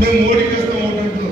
మేము మోడీకి ఇస్తాం ఓటు.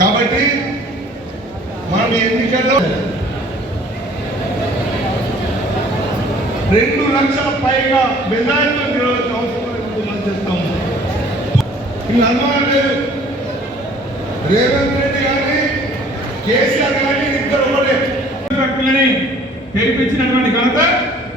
కాబట్టి మనం ఎన్నికల్లో 2 లక్షల పైగా మెజారిటీలో నిలవలసిన అవసరం చేస్తాము. ఇంకా అనుమానం లేదు. రేవంత్ రెడ్డి కానీ కేసీఆర్ కానీ ఇద్దరు ఒకటే వ్యక్తులని తెరిపించినటువంటి ఘనత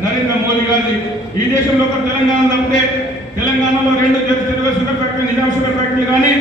నరేంద్ర మోదీ గారి. ఈ దేశంలో ఒక తెలంగాణ తప్పితే తెలంగాణలో 2 షుగర్ ఫ్యాక్టరీ, నిజాం షుగర్ ఫ్యాక్టరీలు కానీ,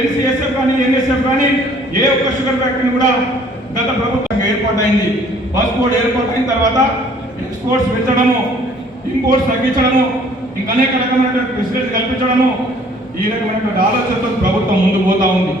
ఎన్సీఎస్ఎఫ్ కానీ, ఎన్ఎస్ఎఫ్ కానీ ఏ ఒక్క షుగర్ ఫ్యాక్టరీని కూడా గత ప్రభుత్వంగా ఏర్పాటైంది. బస్ బోర్డు ఏర్పాటైన తర్వాత ఎక్స్పోర్ట్స్ పెంచడము, ఇంపోర్ట్స్ తగ్గించడము, ఇంకా అనేక రకమైన ఫెసిలిటీస్ కల్పించడము, ఈ రకమైనటువంటి ఆలోచనతో ప్రభుత్వం ముందుకు పోతా ఉంది.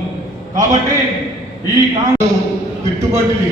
కాబట్టి ఈ పెట్టుబడిని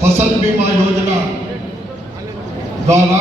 ఫసల్ బీమా యోజన ద్వారా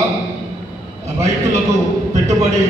రైతులకు పెట్టుబడి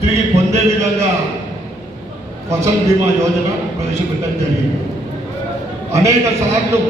తిరిగి పొందే విధంగా ఫసల్ బీమా యోజన ప్రవేశపెట్టడం జరిగింది. అనేక సార్లు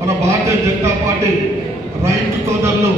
మన భారతీయ జనతా పార్టీ రైతు సోదరులు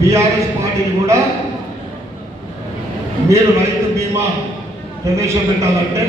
బీఆర్ఎస్ పార్టీని కూడా మీరు రైతు బీమా ప్రవేశపెట్టాలంటే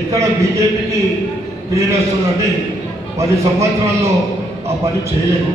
ఎక్కడ బీజేపీకి పేరేస్తుందని 10 సంవత్సరాల్లో ఆ పని చేయలేదు.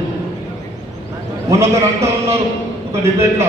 మొన్నొకరు అంటూ ఉన్నారు ఒక డిబేట్లో,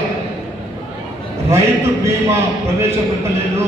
రైతు బీమా ప్రవేశపెట్టలేదు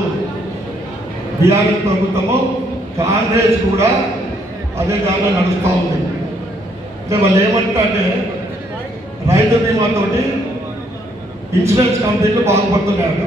బీఆర్ఎస్ ప్రభుత్వము, కాంగ్రెస్ కూడా అదే దాంట్లో నడుస్తూ ఉంది. అంటే వాళ్ళు ఏమంటారంటే రైతు బీమాతోటి ఇన్సూరెన్స్ కంపెనీలు బాగుపడుతున్నాయట.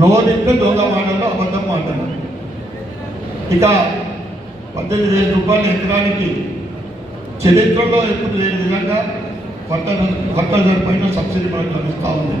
నోదింటే దొంగ మాటల్లో అబద్ధం మాట్లాడారు. ఇక 18,000 రూపాయలు ఎకరానికి చరిత్రలో ఎప్పుడు లేని విధంగా కొత్త పైన సబ్సిడీ మనకు లభిస్తూ ఉంది.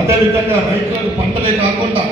అదేవిధంగా రైతులకు పంటలే కాకుండా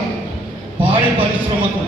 పాడి పరిశ్రమకు,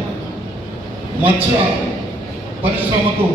మత్స్య పరిశ్రమకు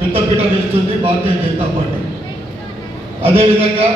పెద్దపీట వేస్తుంది భారతీయ జనతా పార్టీ. అదేవిధంగా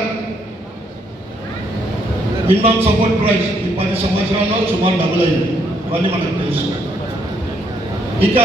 మినిమం సపోర్ట్ ప్రైస్ ఈ 10 సంవత్సరాల్లో సుమారు డబుల్ అయింది. ఇవన్నీ మనకు తెలుసు. ఇక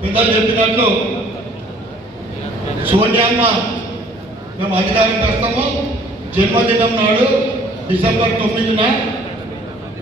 పెద్దలు చెప్పినట్లు సోనియామ్మ మేము అధికారంకి వస్తాము, జన్మదినం నాడు డిసెంబర్ 9న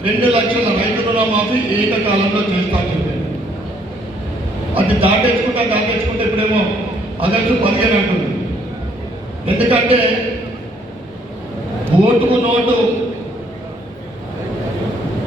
2 లక్షల రైతు రుణమాఫీ ఏకకాలంలో చేస్తాను చెప్పారు. అది దాటేసుకుంటే ఇప్పుడేమో ఆగస్టు 15 అంటుంది. ఎందుకంటే ఓటుకు నోటు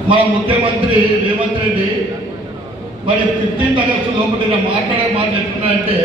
మన ముఖ్యమంత్రి రేవంత్ రెడ్డి మరి 15 ఆగస్టు లోపల మాట్లాడే మాటలు ఎట్లున్నాయంటే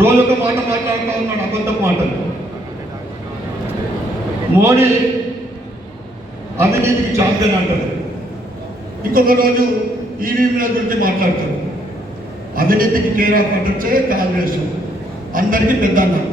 రోజుకు మాట మాట్లాడుతూ ఉన్నాడు, అబద్ధం మాటలు. మోడీ అవినీతికి ఛాంపియన్ అంటాడు. ఇంకొక రోజు ఈవీఎంల గురించి మాట్లాడతాడు. అవినీతికి కేర్ ఆఫ్ అడ్రస్సే కాంగ్రెస్, అందరికీ పెద్ద అన్నారు.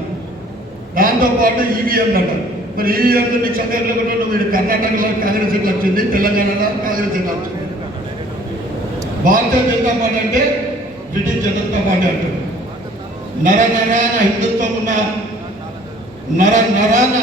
దాంతోపాటు ఈవీఎంలు అంటారు. మరి ఈవీఎంలు నీకు సందర్భంలో కూడా నువ్వు కర్ణాటకలో కాంగ్రెస్ ఎట్లా వచ్చింది, తెలంగాణలో కాంగ్రెస్ ఎట్లా వచ్చింది? భారతీయ జనతా పార్టీ అంటే బ్రిటిష్ జనతా పార్టీ అంటారు. నరాన హిందుత్వం ఉన్న నరాన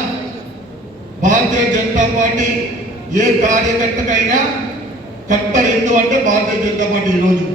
భారతీయ జనతా పార్టీ ఏ కార్యకర్తకైనా కట్ట హిందూ అంటే భారతీయ జనతా పార్టీ. ఈరోజు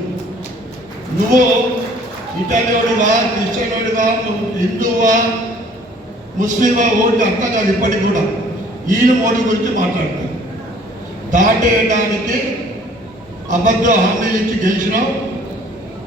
నువ్వు ఇటాలియనుడివా, క్రిస్టియనుడివా, నువ్వు హిందువా, ముస్లిమా ఓటు అర్థం కాదు. ఇప్పటికి కూడా ఈయన మోడీ గురించి మాట్లాడతారు. దాటేయడానికి అబద్ధ హామీలు ఇచ్చి గెలిచినావు.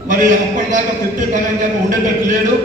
మరి అప్పటిదాకా 15 దాకా ఉండేటట్టు లేడు.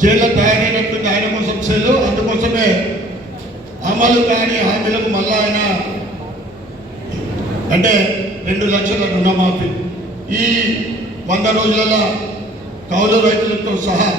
జైల్లో తయారైనట్టుంది ఆయన కోసం సెల్లు. అందుకోసమే అమలు కాని హామీలకు మళ్ళా ఆయన అంటే 2 లక్షల రుణమాఫీ, ఈ 100 రోజులలో కౌలు రైతులతో సహా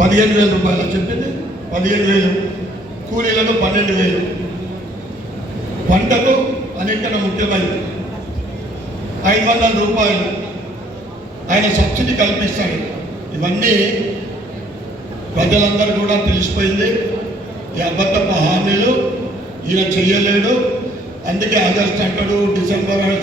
15,000 రూపాయలు చెప్పింది. 15,000 కూలీలకు 12,000, పంటకు అన్నింటికన్నా ముఖ్యమైనది 500 రూపాయలు ఆయన సబ్సిడీ కల్పిస్తాడు. ఇవన్నీ ప్రజలందరూ కూడా తెలిసిపోయింది. ఈ అబద్ధపు హామీలు ఈయన చెయ్యలేడు. అందుకే ఆగస్ట్ అంటాడు,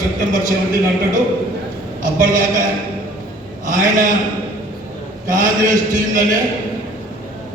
సెప్టెంబర్ 17 అంటాడు. అప్పటిదాకా ఆయన కాంగ్రెస్ టీంలోనే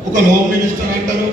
ఒక హోమ్ మినిస్టర్ అంటారు.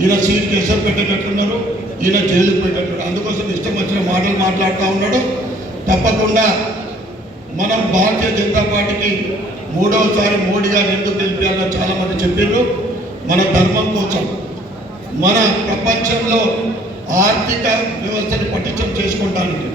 ఈయన సీట్ కేసులు పెట్టేటట్టున్నారు, ఈయన జైలుకు పెట్టేటట్టు. అందుకోసం ఇష్టం వచ్చిన మాటలు మాట్లాడుతూ ఉన్నాడు. తప్పకుండా మనం భారతీయ జనతా పార్టీకి 3వసారి మోడీ గారు ఎందుకు గెలిపించాలో చాలామంది చెప్పారు. మన ధర్మం కోసం, మన ప్రపంచంలో ఆర్థిక వ్యవస్థను పటిష్టం చేసుకోవడానికి,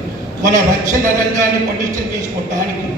మన రక్షణ రంగాన్ని పటిష్టం చేసుకోవడానికి,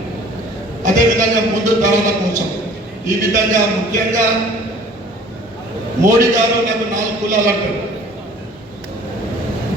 అదేవిధంగా ముందు తరాల కోసం ఈ విధంగా ముఖ్యంగా మోడీ గారు నాకు 4 కులాలు అంటారు.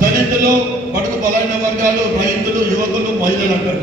దళితులు, బడుగు బలైన వర్గాలు, రైతులు, యువకులు, మహిళలు అంటారు.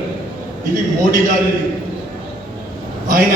ఇది మోడీ గారి ఆయన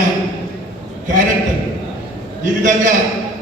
క్యారెక్టర్. ఈ విధంగా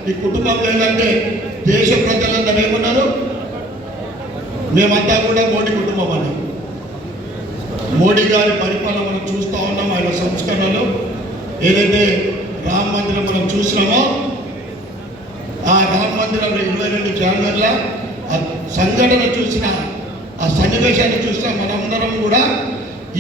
ఈ కుటుంబం లేదంటే దేశ ప్రజలందరూ ఏమన్నారు, మేమంతా కూడా మోడీ కుటుంబం అని. మోడీ గారి పరిపాలన మనం చూస్తూ ఉన్నాం. ఆయన సంస్కరణలు ఏదైతే రామ మందిరం మనం చూసినామో, ఆ రామ మందిరంలో 22 జనవరిలో ఆ సంఘటన చూసిన, ఆ సన్నివేశాన్ని చూసిన మనందరం కూడా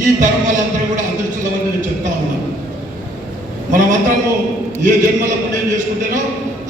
ఈ తరం వాళ్ళందరూ కూడా అదృష్టమని నేను చెప్తా ఉన్నాను. మనమందరము ఏ జన్మల పుణ్యం చేసుకుంటేనో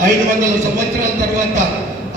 500 సంవత్సరాల తర్వాత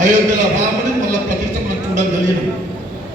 అయోధ్యలో రాముడు మళ్ళీ ప్రతిష్ట మనం చూడగలిగినాం.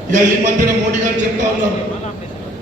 ఇక ఈ మధ్యన మోడీ గారు చెప్తా ఉన్నారు,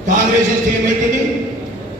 కాంగ్రెస్ వస్తే ఏమవుతుంది,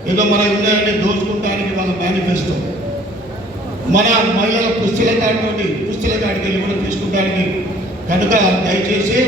ఏదో మన ఉన్నాయని దోచుకుంటానికి వాళ్ళ మేనిఫెస్టో, మన మహిళల పుస్తల కాడికి వెళ్ళి కూడా తీసుకుంటానికి. కనుక దయచేసి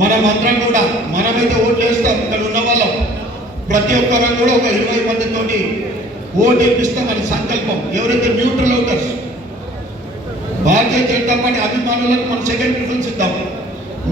మనమందరం కూడా, మనమైతే ఓట్లు వేస్తాం, ఇక్కడ ఉన్న వాళ్ళం ప్రతి ఒక్కరం కూడా ఒక 20 మందితోటి ఓటు వేపిస్తామని సంకల్పం. ఎవరైతే neutral voters, Bharatiya Janata party అభిమానులకు మనం సెకండ్ ప్రిఫరెన్స్ ఇద్దాం.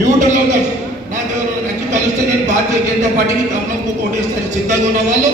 న్యూట్రల్ ఓటర్స్, నాకు ఎవరు నచ్చి కలిస్తే నేను భారతీయ జనతా పార్టీకి కమలంకు ఓటేస్తాను సిద్ధంగా ఉన్న వాళ్ళు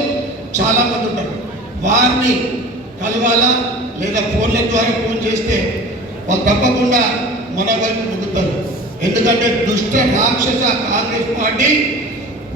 చాలామంది ఉంటారు. వారిని కలవాలా లేదా ఫోన్ల ద్వారా ఫోన్ చేస్తే వాళ్ళు తప్పకుండా మన వైపు ముగ్గుతారు. ఎందుకంటే దుష్ట రాక్షస కాంగ్రెస్ పార్టీ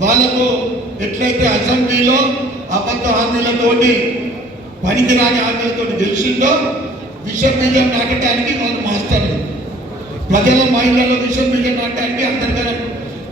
వాళ్ళకు ఎట్లయితే అసెంబ్లీలో అబద్ధ హామీలతోటి, పనికిరాని హామీలతో గెలిచిందో, విషం బీజం నాటడానికి వాళ్ళు మాస్టర్లు. ప్రజల మహిళల్లో విషం బీజం నాటడానికి అందరికన్నా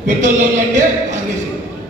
పెద్దోళ్ళు అంటే కాంగ్రెస్.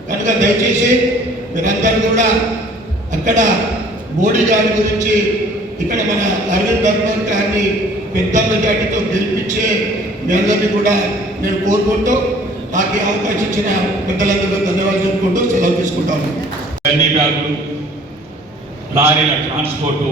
కనుక దయచేసి మీరందరూ కూడా అక్కడ మోడీ గారి గురించి, ఇక్కడ మన అరవింద్ ధర్మన్ గారిని పెద్ద మెజార్టీతో గెలిపించే మీ అందరినీ కూడా నేను కోరుకుంటూ, నాకు ఈ అవకాశం ఇచ్చిన పెద్దలందరూ ధన్యవాదాలు చెప్పుకుంటూ సెలవు తీసుకుంటాను. అన్ని బ్యాగులు, లారీల ట్రాన్స్పోర్టు,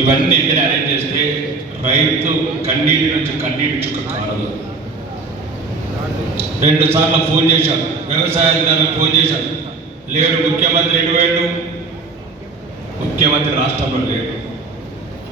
ఇవన్నీ అరేంజ్ చేస్తే రైతు కన్నీటి నుంచి కన్నీటి చుక్క కారదు. 2 సార్లు ఫోన్ చేశాను, వ్యవసాయ అధికారులకు ఫోన్ చేశాను, లేడు. ముఖ్యమంత్రి ఎటు వేడు, ముఖ్యమంత్రి రాష్ట్రంలో లేడు.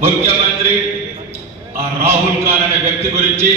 ముఖ్యమంత్రి ఆ రాహుల్ ఖాన్ అనే వ్యక్తి గురించి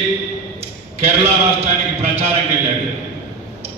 కేరళ రాష్ట్రానికి ప్రచారం వెళ్ళాడు.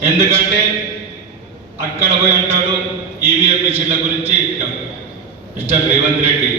ఎందుకంటే అక్కడ పోయి అంటాడు ఈవీఎం మిషన్ల గురించి, మిస్టర్ రేవంత్ రెడ్డి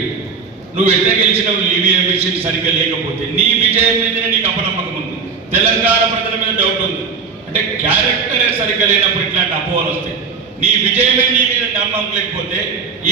నువ్వు ఎట్లా గెలిచినావు, ఈవీఎం మిషన్ సరిగ్గా లేకపోతే నీ విజయం మీదనే నీకు అపనమ్మకం ఉంది, తెలంగాణ ప్రజల మీద డౌట్ ఉంది. అంటే క్యారెక్టరే సరిగ్గా లేనప్పుడు ఇట్లాంటి అపోహలు వస్తాయి. నీ విజయమే నీ మీద నమ్మకం లేకపోతే,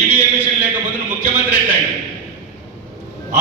ఈవీఎం మిషన్ లేకపోతే నువ్వు ముఖ్యమంత్రి ఎట్లయినా.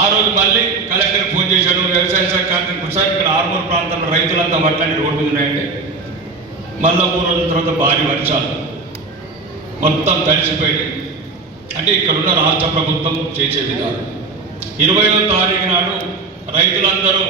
ఆ రోజు మళ్ళీ కలెక్టర్ ఫోన్ చేశాడు, వ్యవసాయ శాఖ ఒకసారి ఇక్కడ ఆర్మూర్ ప్రాంతంలో రైతులంతా వడ్లని రోడ్డు మీద ఉన్నాయంటే, మళ్ళీ 3 రోజుల తర్వాత భారీ వర్షాలు మొత్తం తడిసిపోయింది. అంటే ఇక్కడున్న రాష్ట్ర ప్రభుత్వం చేసే విధానం. 20వ తారీఖు నాడు రైతులందరూ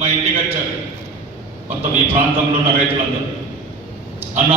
మా ఇంటికి వచ్చారు, మొత్తం ఈ ప్రాంతంలో ఉన్న రైతులందరూ. అన్న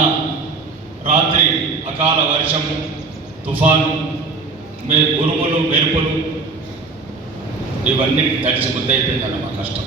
రాత్రి అకాల వర్షము, తుఫాను, ఉరుములు, మెరుపులు, ఇవన్నీ తడిసి ముద్దయిపోయిందన్న మా కష్టం.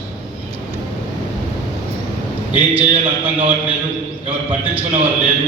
ఏం చేయాలో అర్థం కావట్లేదు, ఎవరు పట్టించుకునే వాళ్ళు లేదు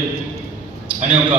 అని ఒక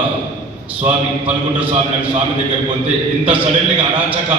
స్వామి, పలుకుంట స్వామి అనే స్వామి దగ్గరికి పోతే, ఇంత సడన్గా అరాచక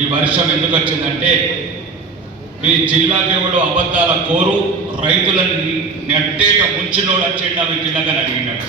ఈ వర్షం ఎందుకు వచ్చిందంటే, మీ జిల్లాకి ఎవడు అబద్ధాల కోరు రైతులను నెట్టేట ముంచినోడు వచ్చేట మీ జిల్లాగా అడిగినాడు.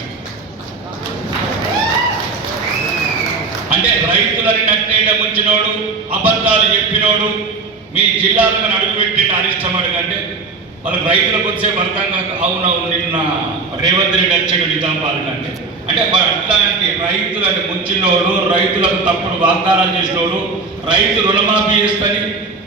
అంటే రైతులని నట్టేట ముంచినోడు, అబద్ధాలు చెప్పినోడు మీ జిల్లాలో అడుగుపెట్టిన అరిష్టం అడుగంటే వాళ్ళకి రైతులకు వచ్చే అర్థం కాక, అవునవును నిన్న రేవంత్ రెడ్డి వచ్చాడు నిజామాబాద్ అంటే. అంటే అట్లాంటి రైతులని ముంచినోడు, రైతులకు తప్పుడు వాగ్దానాలు చేసినోడు, రైతు రుణమాఫీ చేస్తని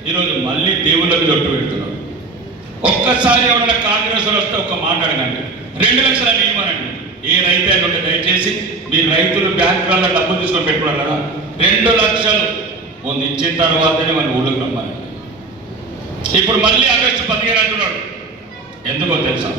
ఈరోజు మళ్ళీ దేవుళ్ళకి జొట్టు పెడుతున్నాడు. ఒక్కసారి ఎవరైనా కాంగ్రెస్ వస్తే ఒక్క మాట అడగండి, 2 లక్షల నియమనండి. ఏ రైతు అయినా ఉంటే దయచేసి మీరు రైతులు బ్యాంకులలో డబ్బులు తీసుకొని పెట్టుకున్నారు కదా, 2 లక్షలు ముందు ఇచ్చిన తర్వాతనే మన ఊళ్ళోకి రమ్మని. ఇప్పుడు మళ్ళీ ఆగస్టు 15 అంటున్నాడు. ఎందుకో తెలుసా,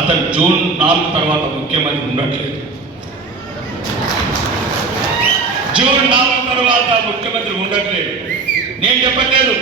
అతను జూన్ 4 తర్వాత ముఖ్యమంత్రి ఉండట్లేదు. జూన్ 4 తర్వాత ముఖ్యమంత్రి ఉండట్లేదు. నేను చెప్పట్లేదు,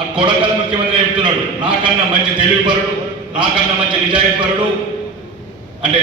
ఆ కొడకల ముఖ్యమంత్రి చెప్తున్నాడు, నాకన్నా మంచి తెలివిపరుడు, నాకన్నా మంచి నిజాయితీపరుడు అంటే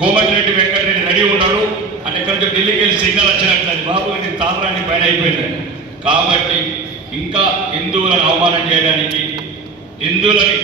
కోమటిరెడ్డి వెంకటరెడ్డి రెడీ ఉన్నాడు అంటే ఇక్కడ నుంచి ఢిల్లీకి వెళ్ళి సిగ్నల్ వచ్చినట్లేదు. బాబు ఇది తాపరాన్ని పైన అయిపోయింది. కాబట్టి ఇంకా హిందువులను అవమానం చేయడానికి, హిందువులని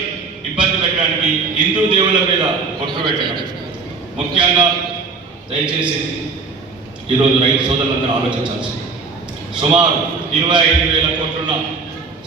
ఇబ్బంది పెట్టడానికి, హిందూ దేవుళ్ళ మీద కొట్టు పెట్టడం, ముఖ్యంగా దయచేసి ఈరోజు రైతు సోదరులందరూ ఆలోచించాల్సింది. సుమారు 25,000 కోట్లున్న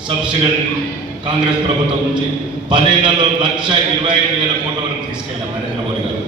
సబ్సిడీని కాంగ్రెస్ ప్రభుత్వం నుంచి 10 ఏళ్లలో 1,25,000 కోట్ల వరకు తీసుకెళ్ళాం నరేంద్ర మోడీ గారు.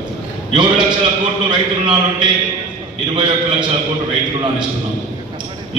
7 లక్షల కోట్లు రైతు రుణాలు ఉంటే 21 లక్షల కోట్లు రైతు రుణాలు ఇస్తున్నాము.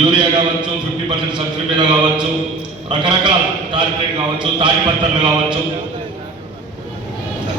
యూరియా కావచ్చు, 50% సబ్సిడీ మీద కావచ్చు, రకరకాల టార్గెట్ కావచ్చు, తాడిపత్రలు కావచ్చు.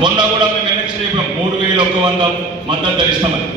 మొన్న కూడా మేము ఎలక్షన్ అయిపోయాం, 3,100 మద్దతు ధరిస్తామని.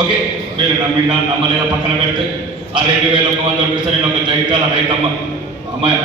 ఓకే, మీరు నమ్మినా నమ్మలేదా పక్కన పెడితే ఆ 2,100 ఇస్తే నేను ఒక జైతాల రైతమ్మ అమ్మాయి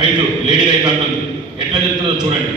రైతు లేడీ రైతు అంటుంది. ఎట్లా చెప్తుందో చూడండి.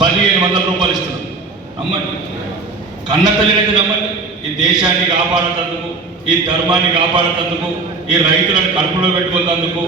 1,500 రూపాయలు ఇస్తున్నాం. నమ్మండి, కన్న తల్లినైతే నమ్మండి. ఈ దేశాన్ని కాపాడేందుకు, ఈ ధర్మాన్ని కాపాడేందుకు, ఈ రైతులను కడుపులో పెట్టుకున్నందుకు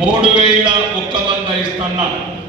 3,100 ఇస్తున్న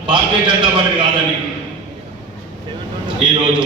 భారతీయ జనతా పార్టీ కాదని ఈరోజు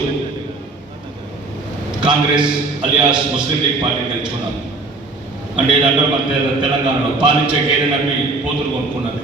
కాంగ్రెస్ అలియాస్ ముస్లిం లీగ్ పార్టీ గెలుచుకున్నారు. అంటే ఏదంటే మన తెలంగాణలో పాలించే గేదె నమ్మి పోతులు కొనుక్కున్నారు.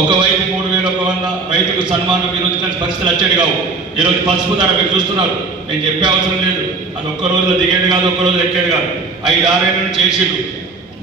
ఒకవైపు 3,100 రైతుకు సన్మానం ఈరోజు కానీ పరిస్థితులు వచ్చేది కావు. ఈరోజు పసుపు ధర మీరు చూస్తున్నారు. నేను చెప్పే అవసరం లేదు, అది ఒక్క రోజులో దిగేది కాదు, ఒక్క రోజులో ఎక్కేది కాదు. 5-6 ఏళ్ళ నుంచి చేసిళ్ళు.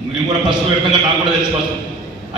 మేము కూడా పసుపు పెడతాం, నాకు కూడా తెలిసి పసుపు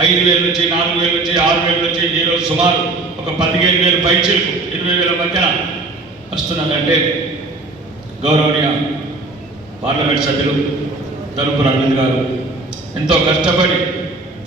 5,000 నుంచి 4,000 నుంచి 6,000 నుంచి ఈరోజు సుమారు ఒక 15,000 పైచీలకు 20,000 మధ్యన వస్తున్నారంటే గౌరవనీయ పార్లమెంట్ సభ్యులు ధర్మపురి అరవింద్ గారు ఎంతో కష్టపడి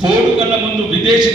పోడు కన్నా ముందు విదేశీ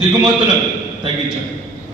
దిగుమతులను తగ్గించారు.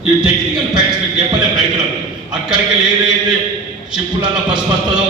ఈ టెక్నికల్ ఫ్యాక్ట్స్ మీకు చెప్పలేము రైతులకు. అక్కడికి ఏదైతే షిప్పులలో పసుపు వస్తుందో,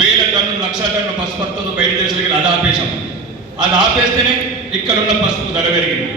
1,000 టన్నులు 1,00,000 టన్నుల పసుపు వస్తుందో బయట దేశాలకి అది ఆపేశాం. అది ఆపేస్తేనే ఇక్కడున్న పసుపు ధర పెరిగింది.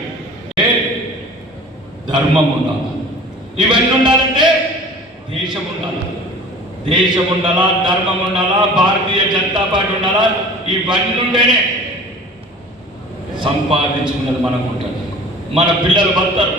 ధర్మం ఉండాలి, ఇవన్నీ ఉండాలంటే దేశం ఉండాలి. దేశం ఉండాలా, ధర్మం ఉండాలా, భారతీయ జనతా పార్టీ ఉండాలా. ఇవన్నీ ఉంటేనే సంపాదించుకున్నది మనకు ఉంటుంది. మన పిల్లలు బతారు.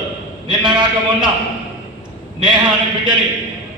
నిన్నగాక మొన్న నేహా అనే బిడ్డని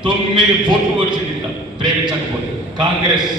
9 పోట్లు వచ్చింది ఇక్కడ ప్రేమించకపోతే. కాంగ్రెస్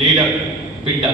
లీడర్ బిడ్డ,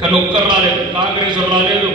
కానీ ఒక్కరు రాలేదు. కాంగ్రెస్ రాలేదు,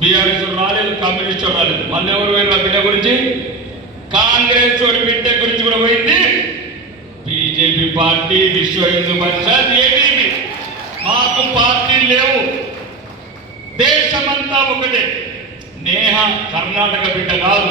బీఆర్ఎస్ రాలేదు, కమ్యూనిస్ట్ రాలేదు. మళ్ళీ ఎవరు పోయిన బిడ్డ గురించి? కాంగ్రెస్ బిడ్డ గురించి కూడా పోయింది బీజేపీ పార్టీ, విశ్వ హిందూ పరిషత్, ఏబీపీ. మాకు పార్టీ లేవు, దేశమంతా ఒకటే. నేహ కర్ణాటక బిడ్డ కాదు,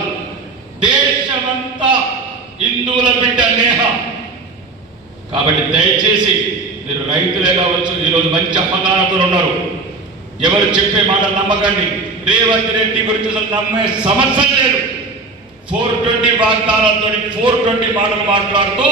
దేశమంతా హిందువుల బిడ్డ నేహ. కాబట్టి దయచేసి మీరు రైతులే కావచ్చు, ఈరోజు మంచి అమ్మకాలతో ఉన్నారు. ఎవరు చెప్పే మాటలు నమ్మకండి. రేవంత్ రెడ్డి గురించి అసలు నమ్మే సమస్య లేదు. 420 వాగ్దానాలతో 420 మాటలు మాట్లాడుతూ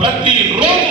ప్రతిరోజు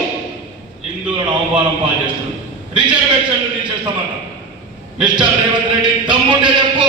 హిందువులను అవమానం పాల్చేస్తున్నారు. రిజర్వేషన్లు తీసేస్తామన్న మిస్టర్ రేవంత్ రెడ్డి తమ్ముడే చెప్పు.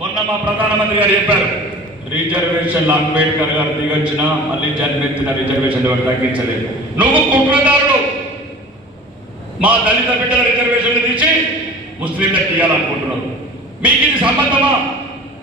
మొన్న మా ప్రధానమంత్రి గారు చెప్పారు, రిజర్వేషన్లు అంబేద్కర్ గారు దిగొచ్చినా మళ్ళీ జన్మెత్తిన రిజర్వేషన్లు ఎవరు తగ్గించలేదు. నువ్వు కుట్రదారుడు. మా దళిత బిడ్డల రిజర్వేషన్లు తీసి ముస్లింలకు ఇవ్వాలనుకుంటున్నావు. మీకు ఇది సంబంధమా?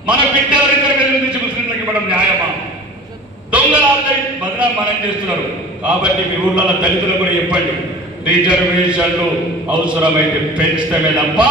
మన బిడ్డల రిజర్వేషన్లు తీసి ముస్లింలకు ఇవ్వడం న్యాయమా? దొంగలాంటి బదనాం మనం చేస్తున్నారు. కాబట్టి మీ ఊర్లలో దళితులకు కూడా చెప్పండి, రిజర్వేషన్లు అవసరమైతే పెంచడమే తప్ప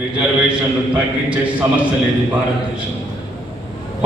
రిజర్వేషన్లు తగ్గించే సమస్య లేదు భారతదేశంలో.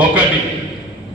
ఒకటి,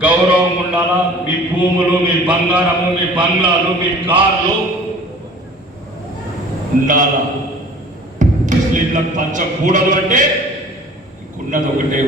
గౌరవం ఉండాలా. మీ భూములు, మీ బంగారము, మీ బంగ్లాలు, మీ కార్లు ఉండాలా. ముస్లింలకు పంచకూడదు అంటే ఉన్నది ఒకటే,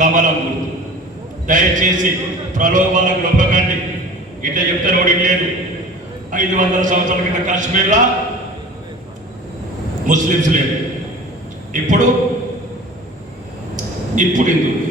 కమలం గుర్తు. దయచేసి ప్రలోభాలకు లొంగకండి. ఇట్లా చెప్తే నోడికి లేదు. 500 సంవత్సరాల కింద కాశ్మీర్లో ముస్లిమ్స్ లేదు, ఇప్పుడు హిందువులు.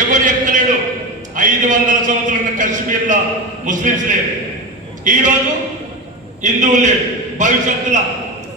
ఎవరు చెప్తలేడు. 500 సంవత్సరాల కింద కాశ్మీర్లో ముస్లిమ్స్ లేదు, ఈరోజు హిందువులు లేదు. భవిష్యత్తులో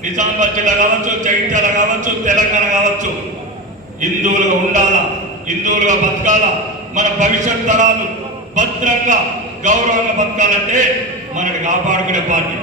నిజామాబాద్ జిల్లా కావచ్చు, జగిత్యాల కావచ్చు, తెలంగాణ కావచ్చు, హిందువులుగా ఉండాలా, హిందువులుగా బతకాలా. మన భవిష్యత్ తరాలు భద్రంగా గౌరవంగా బతకాలంటే మనని కాపాడుకునే పార్టీ,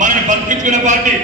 మనని బతికించుకునే పార్టీ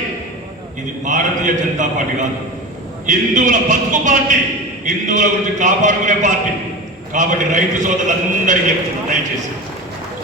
ఇది భారతీయ జనతా పార్టీ కాదు. హిందువుల బతుకు పార్టీ, హిందువుల గురించి కాపాడుకునే పార్టీ. కాబట్టి రైతు సోదరులందరికీ చెప్తున్నాను, దయచేసి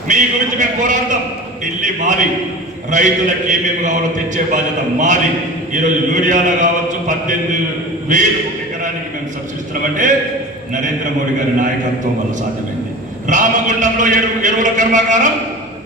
మీ గురించి మేము పోరాడతాం. ఢిల్లీ మాది, రైతులకు ఏమేమి కావాలో తెచ్చే బాధ్యత మాది. ఈరోజు యూరియాలో కావచ్చు 18,000 ఎకరానికి మేము సబ్సిడిస్తున్నామంటే నరేంద్ర మోడీ గారి నాయకత్వం వల్ల సాధ్యమైంది. రామగుండంలో ఎరువుల కర్మాగారం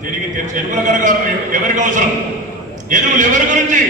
తిరిగి తెచ్చి, ఎరువుల కర్మాగారం ఎవరికి అవసరం? ఎరువులు ఎవరి గురించి?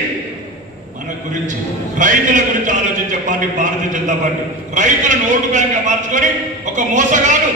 మన గురించి, రైతుల గురించి ఆలోచించే పార్టీ భారతీయ జనతా పార్టీ. రైతులను ఓటు బ్యాంక్ గా మార్చుకొని ఒక మోసగాడు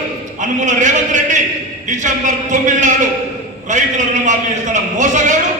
అనుముల రేవంత్ రెడ్డి డిసెంబర్ 9 నాడు రైతుల రుణమాఫీ చేస్తున్న మోసగాడు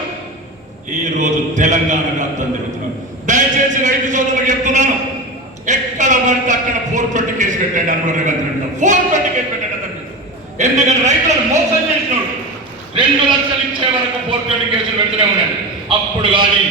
ఈ రోజు తెలంగాణ వ్యాప్తం జరుగుతున్నాడు. దయచేసి రైతు సోదరులకు చెప్తున్నాను, ఎక్కడ పడితే అక్కడ 420 కేసు పెట్టాడు అనుముల రేవంత్ రెడ్డి. 420 కేసు పెట్టాడు అతను. ఎందుకంటే రైతులను మోసం చేసినాడు. 2 లక్షలు ఇచ్చే వరకు 420 కేసులు పెడుతూనే ఉన్నాడు. అప్పుడు కానీ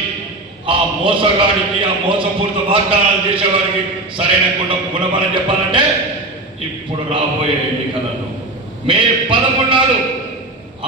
ఆ మోసగాడికి, ఆ మోసపూరిత వాగ్దానాలు చేసేవాడికి సరైన గుణమని చెప్పాలంటే ఇప్పుడు రాబోయే ఎన్నికలలో మే 11 నాడు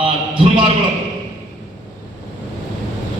ఆ దుర్మార్గులకు,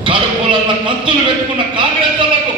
కడుపులలో కత్తులు పెట్టుకున్న కాంగ్రెస్ వాళ్లకు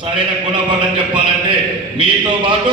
సరైన గుణపాఠం చెప్పాలంటే మీతో పాటు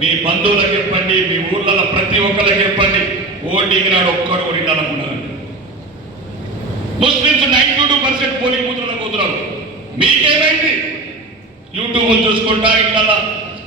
మీ బంధువులకు చెప్పండి, మీ ఊర్లలో ప్రతి ఒక్కరికి చెప్పండి. ఓటింగ్ నాడు ఒక్కడు కూడా ఉండాలనుకున్నారు. ముస్లింస్ 92% పోలింగ్ బూతులను పోతున్నారు. మీకేమైంది? యూట్యూబ్లు చూసుకుంటా, ఇళ్ళ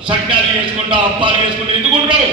సగ్నాలు చేసుకుంటా, అప్పాలు చేసుకుంటా ఎందుకుంటున్నారు?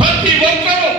ప్రతి ఒక్కరు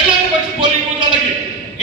ఎలాంటి వచ్చి పోలింగ్ బూత్లకి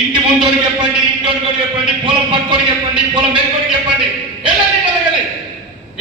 ఇంటి ముందోడి చెప్పండి, ఇంటి చెప్పండి, పొలం పక్కోడి చెప్పండి, పొలం వెనుకోడికి చెప్పండి, ఎలాంటి కలగలే.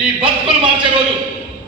ఈ బతుకులు మార్చే రోజు,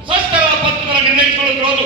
సస్తరా బతుకులు నిర్ణయించుకునే రోజు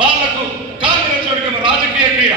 వాళ్లకు కాంగ్రెస్ రాజకీయ క్రియ,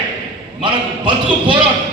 మనకు బతుకు పోరాటం.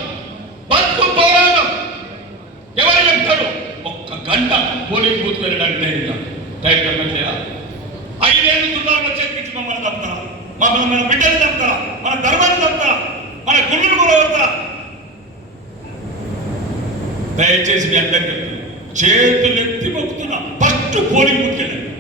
ఎవరు చెప్తాడు? 1 గంట పోలింగ్ బూత్ వెళ్ళడానికి టైం కట్టలేదా? 5 ఏళ్ళు దుర్మార్గం చేతికించి మమ్మల్ని తప్పుతారా? మన బిడ్డలు తప్పుతారా? మన ధర్మాన్ని తప్పుతారా? మన గుండెలు కూడా వస్తారా? దయచేసి మీ అందరికీ చేతులు ఎత్తి మొక్కుతున్నా, ఫస్ట్ పోలింగ్ బూత్ వెళ్ళండి.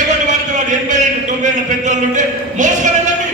ఎవరి వాడితే వాడు 80-90 పెద్దవాళ్ళు ఉంటే మోసుకెళ్ళండి.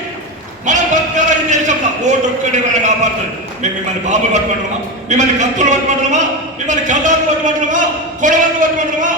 మనం బతకాలని దేశంలో ఓటు ఒక్కడే మనం కాపాడుతుంది. మేము మిమ్మల్ని బాంబులు పట్టుకుంటున్నామా? మిమ్మల్ని కత్తులు పట్టుకుంటున్నామా? మిమ్మల్ని కథాలు పట్టుకుంటున్నామా? కొడవలు పట్టుకుంటున్నామా?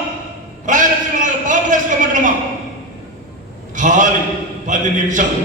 రాయలసీమ బాంబులు వేసుకోమంటున్నామా? ఖాళీ 10 నిమిషాలు.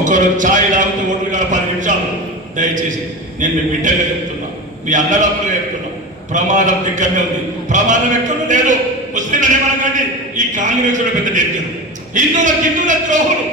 ఒకరు ఛాయ్ తాగుతూ ఓట్లు కాదు 10 నిమిషాలు. దయచేసి నేను మీ బిడ్డగా చెప్తున్నా, మీ అన్నదమ్ములుగా చెప్తున్నా, ప్రమాదం దగ్గరనే ఉంది. ప్రమాదం ఎక్కడ లేదు. ముస్లింలు ఏమనకండి, ఈ కాంగ్రెస్ పెద్ద డేంజర్. హిందువుల ద్రోహులు,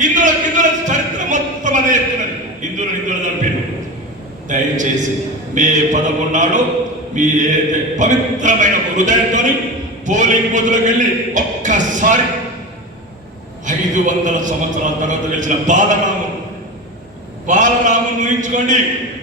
హిందువుల చరిత్ర మొత్తం అదే చెప్తున్నది. హిందువులు చంపారు. దయచేసి మే 11 నాడు మీ ఏదైతే పవిత్రమైన హృదయంతో పోలింగ్ బూత్లోకి వెళ్ళి ఒక్కసారి 500 సంవత్సరాల తర్వాత తెలిసిన బాలరామును ఊహించుకోండి.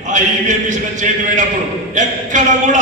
ఆ ఈవీఎం మిషన్ చేతి పోయినప్పుడు ఎక్కడ కూడా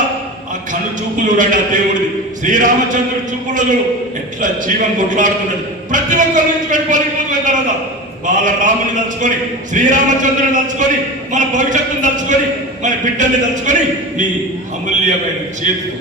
ఆ కను చూపులు చూడండి, ఆ దేవుడిది శ్రీరామచంద్రుడి చూపులు ఎట్లా జీవం కొట్లాడుతున్నది. ప్రతి ఒక్కరు ఊహించుకొని పోలింగ్ బూత్ అయిన తర్వాత బాలరాముని తలుచుకొని, శ్రీరామచంద్రుని తలుచుకొని, మన భవిష్యత్తును తలుచుకొని, మన బిడ్డల్ని తలుచుకొని మీ అమూల్యమైన చేతులు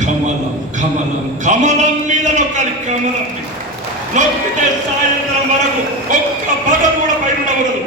కమలం కమలం కమలం మీద నొక్కాలి. కమలం నొక్కితే సాయంత్రం వరకు ఒక్క బటన్ కూడా పైన ఉండకూడదు.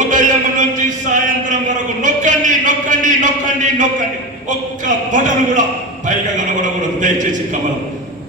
ఉదయం నుంచి సాయంత్రం వరకు నొక్కండి నొక్కండి నొక్కండి నొక్కండి. ఒక్క బటన్ కూడా పైగా కనబడకూడదు. దయచేసి కమలం.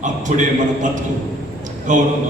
అప్పుడే మన బతుకు గౌరవం.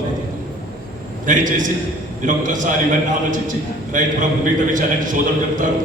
దయచేసి మీరు ఒక్కసారి ఇవన్నీ ఆలోచించి రైతు ప్రభుత్వ మిగతా విషయాలన్నీ సోదరులు చెప్తారు,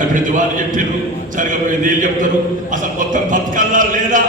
అభివృద్ధి వాళ్ళు చెప్పారు, జరగబోయేది ఏం చెప్తారు, అసలు మొత్తం బతకాలా లేదా,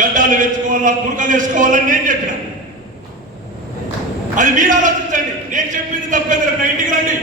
గడ్డాలు వేసుకోవాలా, పురకలు వేసుకోవాలని నేను చెప్పిన. అది మీరు ఆలోచించండి. నేను చెప్పింది తప్పైతే నా ఇంటికి రండి.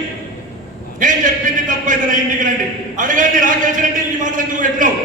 నేను చెప్పింది తప్పైతే నా ఇంటికి రండి. అడగండి, రాకేసినట్టు ఈ మాటలు ఎందుకు చెప్పినావు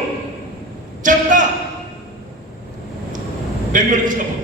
చెప్తా. బెంగళూరు తీసుకపో.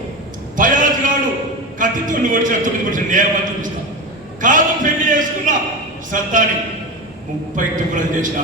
ఫయాజ్ గాడు కత్తితో ఓడిచిన 9% నేరమని చూపిస్తా. కాదు పెళ్లి చేసుకున్న సత్తాని 30 టుకులు చేసిన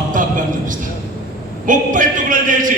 అత్తాబ్బాని చూపిస్తా. 30 టుకులు చేసి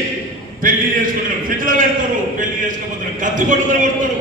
పెళ్లి చేసుకుంటున్నారు, ఫ్రిడ్జ్లో పెడతారు, పెళ్లి చేసుకోబోతున్నారు, కత్తి పట్టుకొని కొడతారు.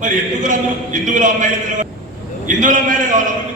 మరి ఎందుకు రాదు? హిందువుల అమ్మాయిలే కావాలి.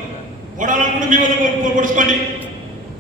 పొడాలనుకుంటే మీ వల్ల పొడుచుకోండి,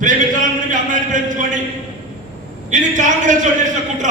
ప్రేమించాలనుకుంటే మీ అమ్మాయిని ప్రేమించుకోండి. ఇది కాంగ్రెస్ చేసిన కుట్ర.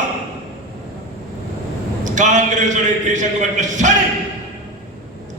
కాంగ్రెస్ దేశం పట్టిన సరి.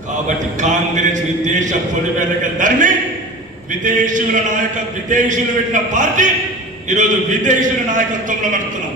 కాబట్టి కాంగ్రెస్ దేశ పొలిమేరకి ధర్మి విదేశీయులు పెట్టిన పార్టీ ఈరోజు విదేశీయుల నాయకత్వంలో నడుస్తున్నాం.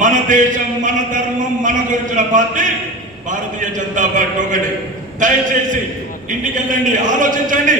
మన దేశం, మన ధర్మం, మన గురించిన పార్టీ భారతీయ జనతా పార్టీ ఒకటి. దయచేసి ఇంటికి వెళ్ళండి, ఆలోచించండి.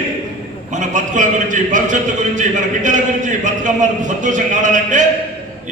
మన బతుకుల గురించి, భవిష్యత్తు గురించి, మన బిడ్డల గురించి, బతుకమ్మను సంతోషంగా ఆడాలంటే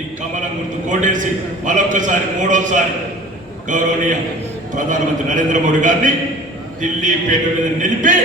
ఈ కమలం గుర్తు కోటేసి మరొక్కసారి, మూడోసారి గౌరవనీయ ప్రధానమంత్రి నరేంద్ర మోడీ గారిని ఢిల్లీ పేట మీద నిలిపి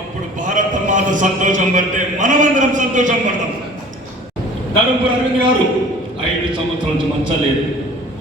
అప్పుడు భారత మాత సంతోషం పడితే మనమందరం సంతోషం పడతాం. ధర్మపురి అరవింద్ గారు 5 సంవత్సరాల నుంచి మంచలేదు.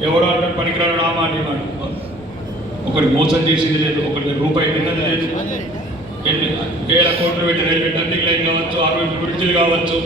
ఎవరు అంటే పనికిరాడు ఆ మాట ఒకటి మోసం చేసింది లేదు, ఒకటి రూపాయి తిన్నది లేదు. వేల కోట్లు పెట్టి రైల్వే టర్నింగ్ లైన్ కావచ్చు, 60 బ్రిడ్జిలు కావచ్చు,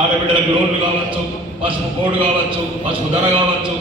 ఆడబిడ్డలకు లోన్లు కావచ్చు, పసుపు కోడ్ కావచ్చు, పసుపు ధర కావచ్చు,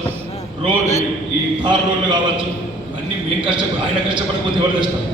రోడ్లు ఈ తార్ రోడ్లు కావచ్చు, అన్నీ మేము ఆయన కష్టపడకపోతే ఎవరు తెస్తారు?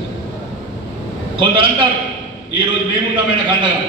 కొందరు అంటారు ఈరోజు మేమున్నామైనా కండగా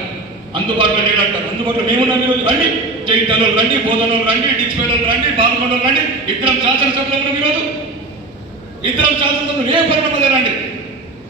అందుబాటులో లేదంటారు. అందుబాటులో మేమున్నాం ఈరోజు. రండి, జైతలో రండి, బోధనలో రండి, డిచ్పేటలో రండి, బాల్కొండలో రండి. ఇద్దరం శాసనసభలో ఉన్నాం ఈరోజు. ఇద్దరం శాసనసభలో ఏ పరిణామం రండి.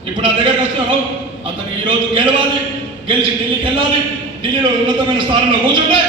ఇప్పుడు నా దగ్గరకు వస్తున్నావు, అతను ఈరోజు గెలవాలి, గెలిచి ఢిల్లీకి వెళ్ళాలి, ఢిల్లీలో ఉన్నతమైన స్థానంలో కూర్చుంటే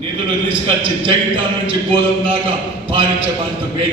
నిధులు తీసుకొచ్చి జగిత్యాల నుంచి బోధన దాకా పాలించే బాధ్యత మేము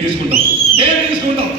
తీసుకుంటాం.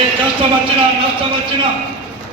ఏ కష్టం వచ్చినా, నష్టం వచ్చినా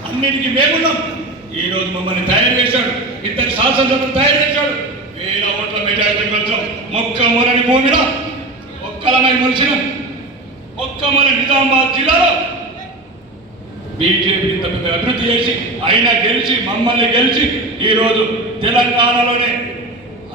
అన్నిటికీ మేమున్నాం. ఈరోజు మమ్మల్ని తయారు చేశాడు, 2 శాసనసభ్యులు తయారు చేశాడు. 1000 ఓట్ల మెజారిటీ వచ్చాం. మొక్కమొలని భూమిలో ఒక్కలమై మొలిచినాం. ఒక్కమొల నిజామాబాద్ జిల్లాలో బీజేపీ ఇంత పెద్ద అభివృద్ధి చేసి అయినా గెలిచి, మమ్మల్ని గెలిచి ఈరోజు తెలంగాణలోనే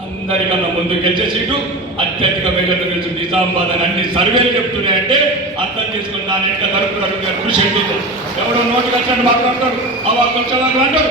అందరికన్నా ముందు గెలిచే సీటు అత్యధిక మెజార్టీ గెలిచి నిజామాబాద్ అని అన్ని సర్వేలు చెప్తున్నాయంటే అర్థం చేసుకుని దాని యొక్క తరపున కృషి ఎందుకు. ఎవడో నోటికి వచ్చినట్టు మాట్లాడతాడు, అవాళ్ళు అంటాడు.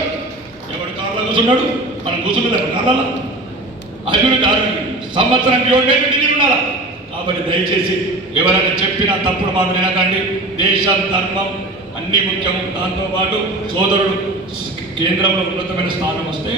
ఎవడు కార్లో కూర్చున్నాడు, మనం కూర్చున్నది కార్ల అభివృద్ధి సంవత్సరానికి 7,000 ఢిల్లీలు ఉండాలా. కాబట్టి దయచేసి ఎవరైనా చెప్పినా తప్పుడు మాత్రం వినకండి. దేశం, ధర్మం అన్ని ముఖ్యం. దాంతోపాటు సోదరుడు కేంద్రంలో ఉన్నతమైన స్థానం వస్తే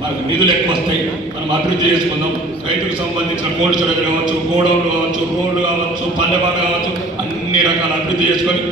మనకు నిధులు ఎక్కువ వస్తాయి, మనం అభివృద్ధి చేసుకుందాం. రైతులకు సంబంధించిన కోల్డ్ స్టోరేజ్ కావచ్చు, గోడౌన్లు కావచ్చు, రోడ్లు కావచ్చు, పల్లెపాట కావచ్చు, అన్ని రకాల అభివృద్ధి చేసుకొని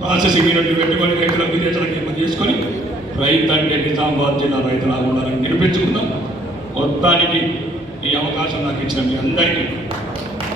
ప్రాసెసింగ్ యూనిట్లు పెట్టుకొని రైతులకు విదేశాలకు ఇబ్బంది చేసుకొని రైతు అంటే నిజామాబాద్ జిల్లా రైతులాగా ఉండాలని నిరూపించుకుందాం. మొత్తానికి ఈ అవకాశం నాకు ఇచ్చిన మీ అందరికీ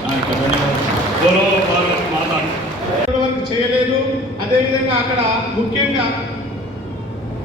నా యొక్క ధన్యవాదాలు. మాట్లాడు చేయలేదు. అదేవిధంగా అక్కడ ముఖ్యంగా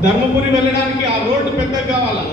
ధర్మపురి వెళ్ళడానికి ఆ రోడ్డు పెద్దగా కావాలా,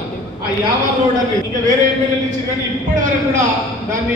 ఆ యావా రోడ్ అనేది ఇంకా వేరే ఎమ్మెల్యేలు ఇచ్చింది కానీ ఇప్పటి వరకు కూడా దాన్ని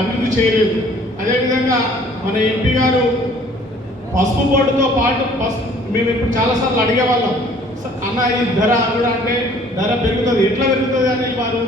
అభివృద్ధి చేయలేదు. అదేవిధంగా మన ఎంపీ గారు పసుపు బోర్డుతో పాటు మేము ఇప్పుడు చాలాసార్లు అడిగేవాళ్ళం, అన్న ఈ ధర కూడా అంటే ధర పెరుగుతుంది, ఎట్లా పెరుగుతుంది అని వారు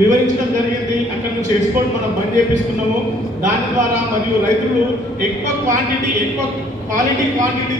వివరించడం జరిగింది. అక్కడ నుంచి ఎక్స్పోర్ట్ మనం బంద్ చేపిస్తున్నాము. దాని ద్వారా మరియు రైతులు ఎక్కువ క్వాలిటీ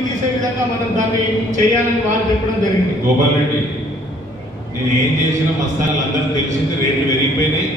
తీసే విధంగా మనం దాన్ని చేయాలని వారు చెప్పడం జరిగింది. గోపాల్ రెడ్డి, నేను ఏం చేసినా మస్తాన్లు అందరూ తెలిసింది, రేట్లు పెరిగిపోయినాయి,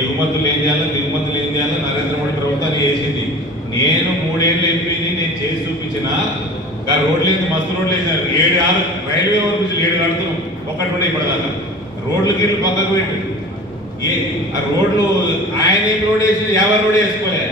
ఎగుమతులు ఏం చేయాలి, దిగుమతులు ఏం చేయాలి, నరేంద్ర మోడీ ప్రభుత్వాన్ని చేసింది. నేను 3 ఏళ్ళు ఎంపీని నేను చేసి చూపించిన రోడ్లు ఏంది, మస్తు రోడ్లు వేసినారు. 7 రైల్వే ఓవర్బ్రిడ్జ్లు 7 కడుతున్నాం, ఒకటి ఉండే ఇప్పటిదాకా. రోడ్లు గీళ్ళు పక్కకు పెట్టి ఆ రోడ్లు ఆయన ఏం రోడ్ వేసి 50 రోడ్ వేసుకోలే.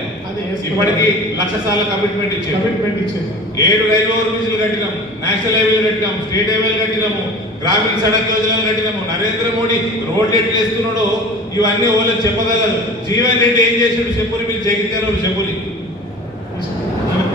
ఇప్పటికి 1,00,000 సార్లు కమిట్మెంట్ ఇచ్చారు. 7 రైల్వే ఓవర్బ్రిడ్జ్లు కట్టినాం, నేషనల్ హైవేలు కట్టినాం, స్టేట్ హైవేలు కట్టినాము, గ్రామీణ సడక్ యోజనలు కట్టినాము. నరేంద్ర మోడీ రోడ్లు ఎట్లు వేస్తున్నాడో ఇవన్నీ ఓళ్ళకి చెప్పదగదు. జీవన్ రెడ్డి ఏం చేసాడు, చెప్పులు మీరు జగిత్యాలు చెప్పులు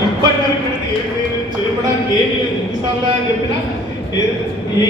ఇప్పటివరకు చెప్పడానికి ఏమి లేదు. ఎన్నిసార్లు చెప్పినా ఈ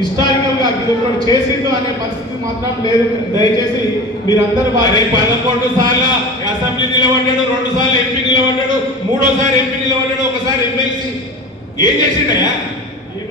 హిస్టారికల్ గా ఇది చేసిందో అనే పరిస్థితి మాత్రం లేదు. దయచేసి మీరందరూ 11 సార్లు అసెంబ్లీ నిలబడ్డాడు, 2 సార్లు ఎంపీ నిలబడ్డాడు, 3వ ఎంపీ నిలబడ్డాడు, ఒకసారి ఎమ్మెల్సీ. ఏం చేసిండయా? ఏం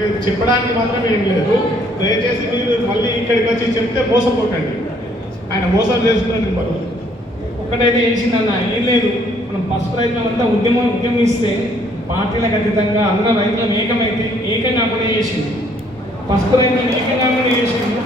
లేదు, చెప్పడానికి మాత్రం ఏం లేదు. దయచేసి మీరు మళ్ళీ ఇక్కడికి వచ్చి చెప్తే మోసపోకండి. ఆయన మోసం చేస్తున్నాడు. ఒక్కటైతే చేసిందన్న ఏం లేదు. మనం పసుపు రైతులంతా ఉద్యమిస్తే పార్టీలకు అతీతంగా అందరం రైతులను ఏకంగా కూడా చేసింది. పసుపు రైతులను ఏకంగా కూడా చేసింది.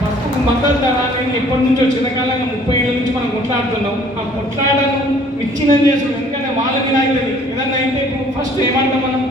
పసుపు మద్దతు ధర అనేది ఎప్పటి నుంచో చిన్నకాలంగా 30 ఏళ్ళ నుంచి మనం కొట్లాడుతున్నాం. ఆ కొట్లాడను విచ్ఛిన్నం చేస్తున్నాం. ఎందుకంటే వాళ్ళ మీద అవుతుంది ఏదన్నా అయితే ఇప్పుడు ఫస్ట్ ఏమంటాం మనం,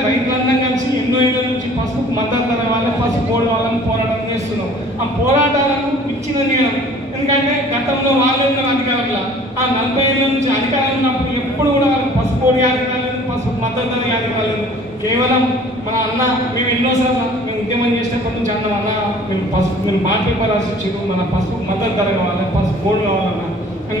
రైతులందరం కలిసి ఎన్నో ఏళ్ళ నుంచి పసుపు మద్దతు ధర వాళ్ళని, పసుపు బోర్డు వాళ్ళని పోరాటం చేస్తున్నాం. ఆ పోరాటాలను విచ్ఛిన్నం చేయడం. ఎందుకంటే గతంలో వాళ్ళు ఉన్న అధికారుల ఆ 40 ఏళ్ళ నుంచి అధికారులు ఉన్నప్పుడు ఎప్పుడు కూడా పసుపు బోర్డు అధికారులు, పసుపు మద్దతు ధర అధికారులు కేవలం మన అన్న మేము ఎన్నోసార్లు మేము ఉద్యమం చేసినప్పటి నుంచి అన్నాం అన్న మేము బాట్ పేపర్ రాసిచ్చారు మన పసుపు మద్దతు ధర కావాలి పసుపు బోర్డు కావాలన్నా కానీ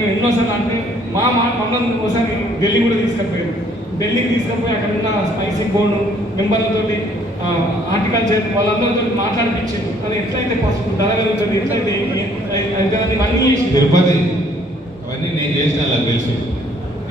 మేము ఎన్నోసార్లు అంటే మమ్మల్ని ఒకసారి ఢిల్లీ కూడా తీసుకెళ్ళిపోయారు. ఢిల్లీకి తీసుకుపోయి అక్కడ ఉన్న స్పైసీ బోర్డు మెంబర్లతో హార్టికల్చర్ వాళ్ళందరితో మాట్లాడిపించారు. అది ఎట్లయితే పసుపు ధర పెరుగుతుంది ఎట్లయితే ఇవన్నీ చేసి తిరుపతి అవన్నీ నేను చేసిన అలా తెలుసు.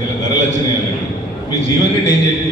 ఇలా ధరలు వచ్చినాయి అలా మీ జీవన్ని నేను చెప్పి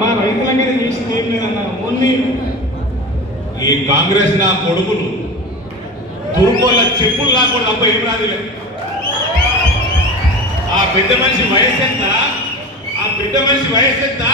మా రైతుల మీద చేసింది ఏం లేదన్న. ఓన్లీ ఈ కాంగ్రెస్ నా కొడుకులు తురుకోళ్ళ చెప్పులు లాకుండా తప్ప ఏం రాదులే. ఆ పెద్ద మనిషి వయసు ఎంత, ఆ పెద్ద మనిషి వయసు ఎంత,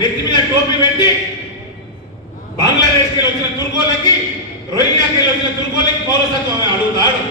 నెత్తి మీద టోపీ పెట్టి బంగ్లాదేశ్కి వచ్చిన తుర్కోలకి రోహింగ్యాకి వచ్చిన తుర్కోలకి పౌరసత్వం అడుగుతాడు,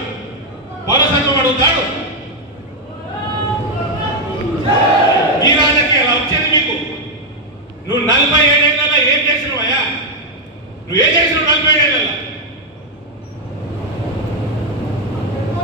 పౌరసత్వం అడుగుతాడు. ఈ రాజకీయాలు వచ్చేది మీకు. నువ్వు 47 ఏళ్ళ ఏం చేసినవయ్యా? నువ్వు ఏం చేసినావు 47 ఏళ్ళ?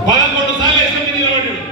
11 సార్లు అసెంబ్లీ నిలబడ్డాడు,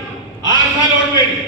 6 సార్లు ఓడిపోయాడు,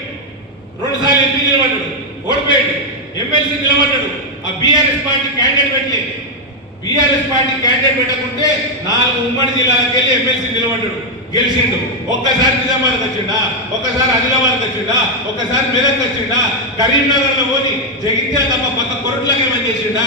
2 సార్లు ఎంపీ నిలబడ్డాడు, ఓడిపోయాడు, ఎమ్మెల్సీ నిలబడ్డాడు. ఆ బీఆర్ఎస్ పార్టీ క్యాండిడేట్ పెట్టలేదు. బీఆర్ఎస్ పార్టీ క్యాండిడేట్ పెట్టకుంటే 4 ఉమ్మడి జిల్లాలకు వెళ్ళి ఎమ్మెల్సీ నిలబడ్డాడు, గెలిచిండు. ఒక్కసారి నిజామాబాద్కి వచ్చిండా, ఒక్కసారి ఆదిలాబాద్కి వచ్చిండా, ఒక్కసారి మెదక్ వచ్చిండా, కరీంనగర్లో పోని జగిత్యాల తప్ప పక్క కొరట్లకి ఏమని చేసిండా?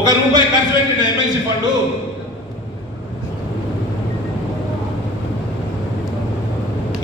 ₹1 ఖర్చు పెట్టిండా ఎమ్మెల్సీ ఫండ్?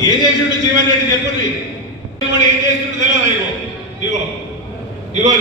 ఏం చేసిండు జీవన్ రెడ్డి చెప్పుండ్రి. ఏం చేస్తుండో తెలియదు. ఇగో ఇగో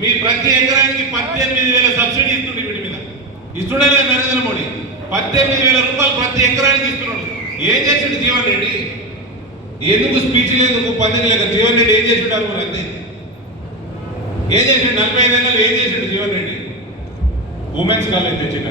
మీ ప్రతి ఎకరానికి 18,000 సబ్సిడీ ఇస్తుండే. వీటి మీద ఇస్తుండే నరేంద్ర మోడీ 18,000 రూపాయలు ప్రతి ఎకరానికి ఇస్తున్నాడు. ఏం చేసిండు జీవన్ రెడ్డి? ఎందుకు స్పీచ్ లేదు, పద్ధతి లేక జీవన్ రెడ్డి ఏం చేసిండారు అంతే. ఏం చేసిండు 45 ఏళ్ళు ఏం చేసిండు జీవన్ రెడ్డి? ఉమెన్స్ కాలేజ్ తెచ్చిండ,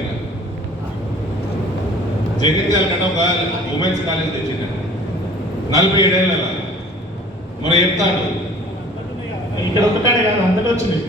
జగిత్యాల కన్నా ఒక ఉమెన్స్ కాలేజ్ తెచ్చిండ 47 ఏళ్ళ. మనం చెప్తాడు ఇక్కడ ఒకటాడే కాదు అందరూ వచ్చినాయి.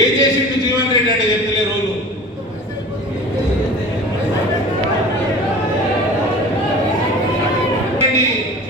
ఏం చేసిండు జీవన్ రెడ్డి అంటే చెప్తలే రోజు.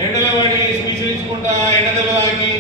ఎండలవాడి స్పీచ్లు ఇచ్చుకుంటా ఎండదల తాగి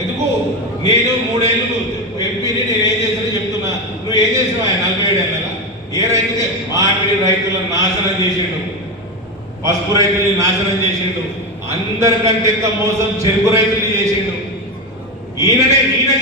ఎందుకు? నేను 3 ఏళ్ళు ఎంపీని నేను ఏం చేసినా చెప్తున్నా. నువ్వు ఏం చేసినావు? 47 ఏళ్ళ ఏ రైతుకే? మామిడి రైతులను నాశనం చేసిండు, పసుపు రైతుల్ని నాశనం చేసిండు, అందరికంటే ఎంత మోసం చెరుకు రైతులు చేసిండు. ఈయన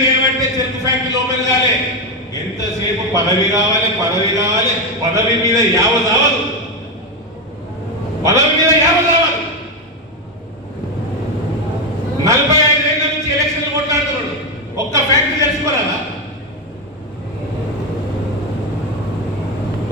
చేయబట్టే చెరుకు ఫ్యాక్టరీ ఓపెన్ కాలే. ఎంతసేపు పదవి కావాలి, పదవి కావాలి, పదవి మీద యావ కావాలి, పదవి మీద యావ కావాలి. 45 ఏళ్ళ నుంచి ఎలక్షన్లు కొట్లాడుతున్నాడు. ఒక్క ఫ్యాక్టరీ తెలుసుకోరాదా?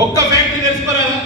ఒక్క ఫ్యాక్టరీ తెలుసుకోరాదా?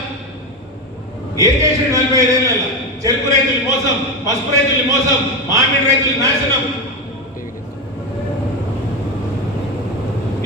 ఏం చేసిండు 45 ఏళ్ళ? చెరుకు రైతులు మోసం, పసుపు రైతులు మోసం, మామిడి రైతులు నాశనం.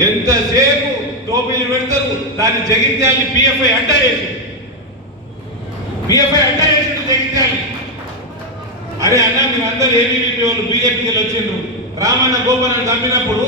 ఎంతసేపు టోపీలు పెడతారు, దాన్ని జగిత్యాలని పిఎఫ్ఐ అడ్డా చేసి, పిఎఫ్ఐ అడ్డా చేసిండు జగిత్యాలని. అరే అన్న మీరందరూ ఏబీవీపీ వాళ్ళు బీజేపీకి వచ్చిండ్రు. రామన్న గోపాలను చంపినప్పుడు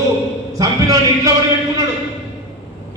చంపినోడు ఇంట్లో కూడా పెట్టుకున్నాడు.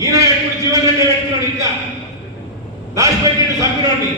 ఈయన పెట్టుకుని జీవన్ రెడ్డి పెట్టుకున్నాడు, ఇంకా దాచిపెట్టిండు చంపినోడిని.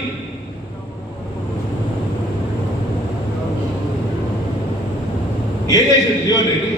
ఏం చేసిండు జీవన్ రెడ్డి?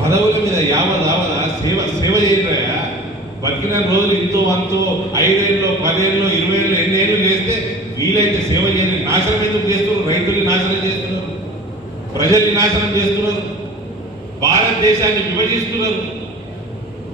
పదవుల మీద యావదావదా సేవ చేయరా? బతికిన రోజులు ఇంతో అంతో 5 ఏళ్ళు 10 ఏళ్ళు 20 ఏళ్ళు ఎన్ని ఏళ్ళు చేస్తే వీలైతే సేవ చేయాలి. నాశనం ఎందుకు చేస్తున్నారు? రైతుల్ని నాశనం చేస్తున్నారు, ప్రజల్ని నాశనం చేస్తున్నారు, భారతదేశాన్ని విభజిస్తున్నారు.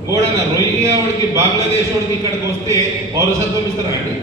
కూడా రోహింగ్యా వాడికి బంగ్లాదేశ్ వాడికి ఇక్కడికి వస్తే పౌరసత్వం ఇస్తారా అండి?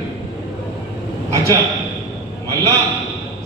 అచ్చా, మళ్ళా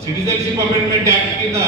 సిటిజన్షిప్ అమెండ్మెంట్ యాక్ట్ కింద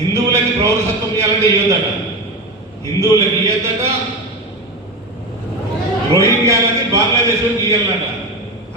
హిందువులకి పౌరసత్వం ఇవ్వాలంటే ఇవ్వద్దట, హిందువులకి ఇవ్వద్దట, రోహింగ్యాలకి బంగ్లాదేశ్ వాళ్ళకి ఇవ్వాలట.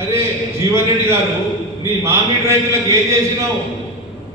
అరే జీవన్ రెడ్డి గారు, నీ మామిడి రైతులకు ఏం చేసినావు?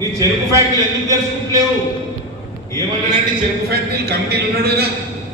నీ చెరుకు ఫ్యాక్టరీలు ఎందుకు తెలుసుకుంటలేవు? ఏమంటాడంటే చెరుకు ఫ్యాక్టరీలు కమిటీలు ఉన్నాడు కదా,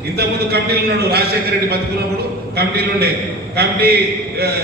ఇంతకుముందు కమిటీలు ఉన్నాడు. రాజశేఖర రెడ్డి బతుకున్నప్పుడు కమిటీలు ఉండే, కమిటీ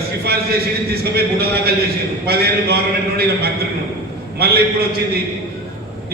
సిఫార్సు చేసి తీసుకుపోయి గుడ్డ దాఖలు చేసారు. 10 ఏళ్ళు గవర్నమెంట్ నుండి ఈయన మంత్రి ఉన్నాడు. మళ్ళీ ఇప్పుడు వచ్చింది,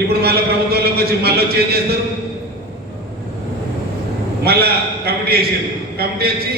ఇప్పుడు మళ్ళీ ప్రభుత్వంలోకి వచ్చి మళ్ళీ వచ్చి ఏం చేస్తారు? మళ్ళా కమిటీ వేసారు. కమిటీ వచ్చి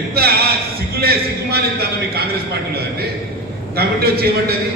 ఎంత సిగ్గుమాలింది మీ కాంగ్రెస్ పార్టీలో అంటే, కమిటీ వచ్చి ఏమంటది?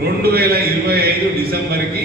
2025 డిసెంబర్కి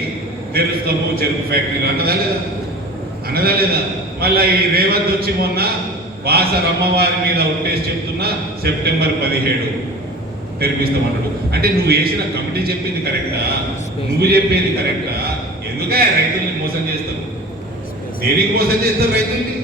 తెరుస్తాము చెరుకు ఫ్యాక్టరీలు అన్నదా లేదా? అన్నదా లేదా? మళ్ళీ ఈ రేవంత్ వచ్చి మొన్న బాసర అమ్మవారి మీద ఒట్టేసి చెప్తున్నా సెప్టెంబర్ 17 తెరిపిస్తామన్నాడు. అంటే నువ్వు వేసిన కమిటీ చెప్పింది కరెక్టా? నువ్వు చెప్పేది కరెక్టా? ఎందుకే రైతుల్ని మోసం చేస్తావు? దేనికి మోసం చేస్తారు రైతుల్ని?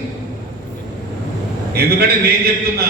ఎందుకంటే నేను చెప్తున్నా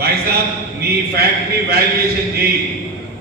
భాయ్ సాబ్, నీ ఫ్యాక్టరీ వాల్యుయేషన్ చేయి,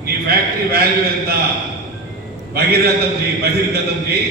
నీ ఫ్యాక్టరీ వాల్యూ ఎంత బహిర్గతం చేయి,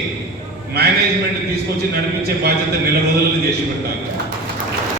మేనేజ్మెంట్ తీసుకొచ్చి నడిపించే బాధ్యత నెల రోజుల్లో చేసి పెట్టాలి.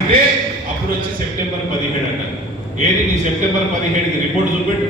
అంటే అప్పుడు వచ్చి సెప్టెంబర్ 17 అంటారు. ఏది నీ సెప్టెంబర్ 17కి రిపోర్ట్ చూపెట్టు.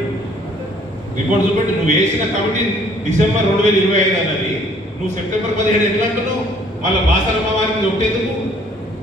నువ్వు వేసిన కమిటీ డిసెంబర్ 2025 అన్నది, నువ్వు సెప్టెంబర్ 17 ఎట్లా అంటున్నావు? మళ్ళీ బాసరమ్మ వారిని ఒట్టేందుకు?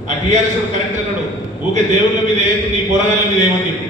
ఆ టీఆర్ఎస్ కరెక్ట్ అన్నాడు, ఊకే దేవుళ్ళ మీద ఏమి, నీ పురాణాల మీద ఏమని చెప్పి,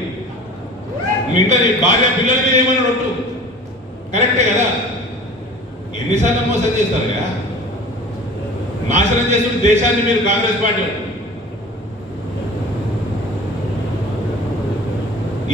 మీ ఇంట్లో నీ భార్య పిల్లల మీద ఏమన్నాడు ఒట్టు. కరెక్టే కదా? ఎన్నిసార్లు మోసం చేస్తారు కదా? నాశనం చేస్తున్న దేశాన్ని మీరు కాంగ్రెస్ పార్టీ.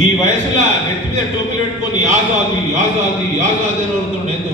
ఈ వయసులో నెత్తి మీద టోపీలు పెట్టుకొని ఆజాది ఆజాది ఆజాది అని అడుగుతుండే. ఎంతో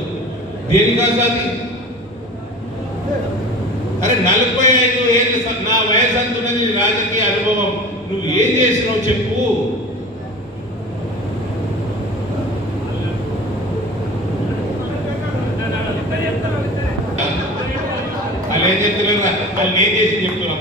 దేనికి ఆజాది? అరే 45 ఏళ్ళు నా వయసు అంటున్నది, రాజకీయ అనుభవం. నువ్వు ఏం చేసినావు చెప్పు. వాళ్ళు ఏం చెప్తున్నారు? వాళ్ళు నేను చేసి చెప్తున్నా.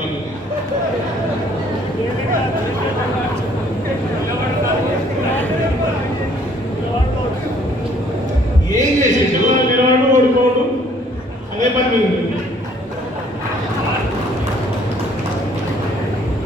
ఏం చేసేది? నిలబడు, ఓడిపోడు, అదే పని మీద.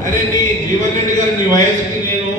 అరే నీ జీవన్ రెడ్డి గారు, నీ వయసుకి నేను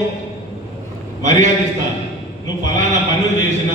మర్యాద ఇస్తాను. నువ్వు ఫలానా పనులు చేసిన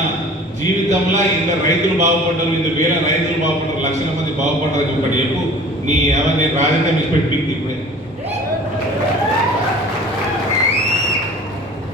జీవితంలో ఇంత రైతులు బాగుపడ్డారు, ఇంత వేల రైతులు బాగుపడ్డారు, లక్షల మంది బాగుపడ్డారు. ఒకటి చెప్పు. నీ నేను రాజకీయం ఇచ్చిపెట్టి పిక్ ఇప్పుడే.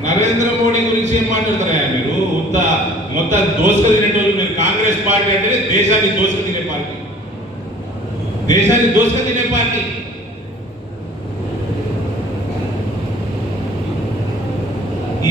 నరేంద్ర మోడీ గురించి ఏం మాట్లాడతారా మీరు? మొత్తం దోసుకు తినేటోళ్ళు మీరు. కాంగ్రెస్ పార్టీ అంటే దేశాన్ని దోసుకు తినే పార్టీ, దేశాన్ని దోసుకు తినే పార్టీ.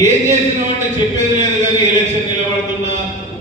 ఏం చేస్తున్నావు అంటే చెప్పేది లేదు. కానీ ఎలక్షన్ నిలబడుతున్నా,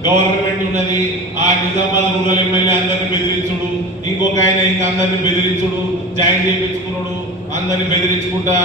గవర్నమెంట్ ఉన్నది, ఆ నిజామాబాద్ రూరల్ ఎమ్మెల్యే అందరిని బెదిరించుడు, ఇంకొక ఆయన ఇంకా అందరిని బెదిరించుడు, జాయిన్ చేయించుకున్నాడు, అందరిని బెదిరించుకుంటా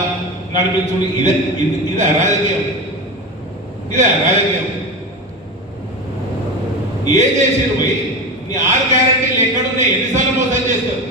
నడిపించుడు. ఇదే రాజకీయం. ఏం చేసిరు పోయి? నీ 6 గ్యారెంటీలు ఎక్కడున్నాయి? ఎన్నిసార్లు మోసం చేస్తారు?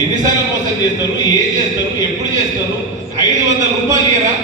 ఏం చేస్తారు? ఎప్పుడు చేస్తారు? 500 రూపాయలు ఇయరా?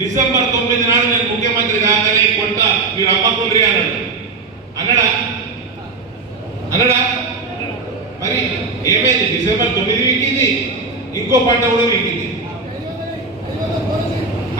డిసెంబర్ 9 నాడు నేను ముఖ్యమంత్రి కాగానే కొంట మీరు అమ్మకుండ్రి అన్నాడా? మరి ఏమైంది? డిసెంబర్ 9 వీకింది, ఇంకో పంట కూడా వీకింది.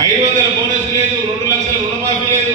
500 బోనస్ లేదు, 2 లక్షల రుణమాఫీ లేదు.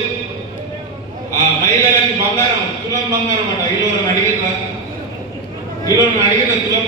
ఆ మహిళలకి బంగారం, తులం బంగారం అట. ఈలోని అడిగినరా? తులం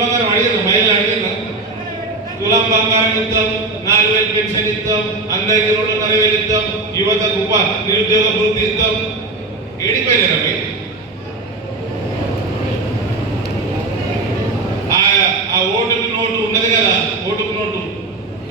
బంగారం అడిగిన మహిళలు అడిగినరా? తులం బంగారం ఇస్తాం, 4000 పెన్షన్ ఇస్తాం, అందరికి 2,500 ఇస్తాం, యువతకు నిరుద్యోగ వృత్తి ఇస్తాం. ఏడిపోయినారా మీరు? ఆ ఓటుకు నోటు ఉన్నది కదా, ఓటుకు నోటు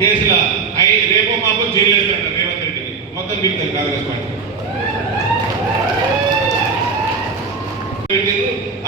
కేసులా రేపో మాపో జైలు వేస్తారంట రేవంత్ రెడ్డిని. మొత్తం మీకు కాంగ్రెస్ పార్టీ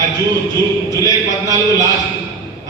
ఆ జూలై 14 లాస్ట్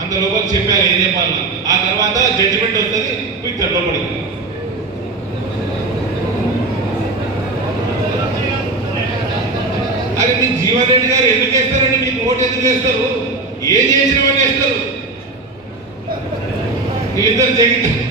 అంత లోపల చెప్పారు ఏం చెప్పాలన్నా. ఆ తర్వాత జడ్జిమెంట్ వస్తుంది, మీకు లోపడి. అది మీ జీవన్ రెడ్డి గారు ఎందుకు వేస్తారండి? మీకు ఓటు ఎందుకు వేస్తారు? ఏం చేసిన వాళ్ళు వేస్తారు? వీళ్ళిద్దరు జగితారు.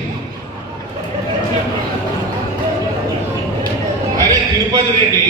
అరే తిరుపతి రెడ్డి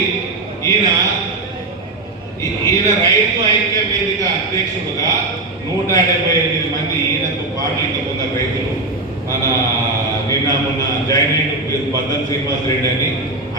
ఈయన రైతు ఐక్య వేదిక అధ్యక్షుడుగా 178 మంది ఈయనకు పార్టీకి కొందరు రైతులు, మన నిన్న మొన్న జాయిన్ అయిన బద్దం శ్రీనివాస్ రెడ్డి అని,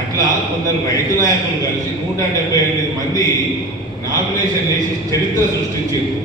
అట్లా కొందరు రైతు నాయకులు కలిసి 178 మంది నామినేషన్ చేసి చరిత్ర సృష్టించారు.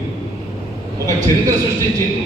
ఒక చరిత్ర సృష్టించారు.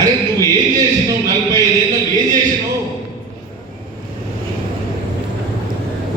అరే నువ్వు ఏం చేసినావు? 45 ఏళ్ళు ఏం చేసినావు?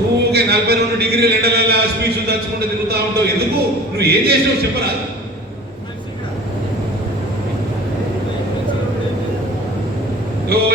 ఊరికే 42 డిగ్రీలు ఎండలలో స్పీచ్ దంచుకుంటూ తిరుగుతూ ఉంటావు. ఎందుకు? నువ్వు ఏం చేసినావు చెప్పరా?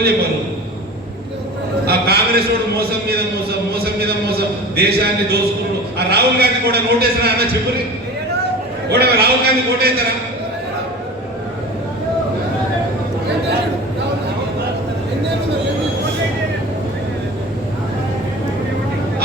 చెప్పారు కాంగ్రెస్ వాడు మోసం మీద మోసం, మోసం మీద మోసం, దేశాన్ని దోచుకున్నాడు. ఆ రాహుల్ గాంధీ కూడా నోటేస్తారా అన్న చెప్పుని కూడా రాహుల్ గాంధీ ఓటేస్తారా?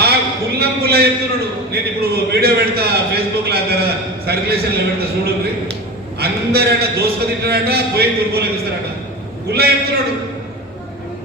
ఆ కుల్లం కుల్ల చెప్తున్నాడు. నేను ఇప్పుడు వీడియో పెడతా ఫేస్బుక్ లో సర్క్యులేషన్ లో పెడతా చూడండి. అందరట దోసుక తింటారట, పోయి తుర్కోలకు ఇస్తారట. కుల్ల చెప్తున్నాడు,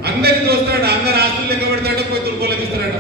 అందరికి దోస్తాడట, అందరు ఆస్తులు లెక్క పెడతాడట, పోయి తుర్కోలకు ఇస్తారట.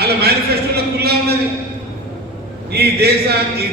అలా మేనిఫెస్టోలో కుల్లా ఉన్నది. ఈ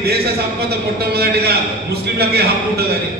దేశ సంపద మొట్టమొదటిగా ముస్లింలకే హక్కు ఉంటుందని.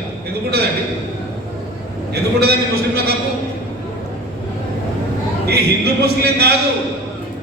ఎందుకుంటుందండి ముస్లింలకు హక్కు? ఈ హిందూ ముస్లిం కాదు,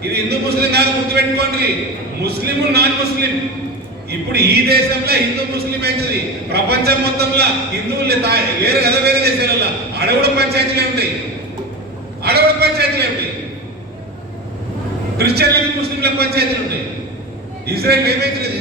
ఇది హిందూ ముస్లిం కాదు, గుర్తుపెట్టుకోండి. ముస్లిం నాన్ ముస్లిం. ఇప్పుడు ఈ దేశంలో హిందూ ముస్లిం అవుతుంది. ప్రపంచం మొత్తంలో హిందువులు వేరే కదా, వేరే దేశాలలో అడవుల పంచాయతీలే ఉంటాయి. క్రిస్టియన్లకు ముస్లింలకు పంచాయతీలు ఉంటాయి. ఇజ్రాయెల్ ఏమైతున్నది?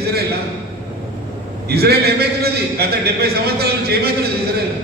ఇజ్రాయెల్ ఏమైతున్నది? గత 70 సంవత్సరాల నుంచి ఏమైతున్నది ఇజ్రాయెల్?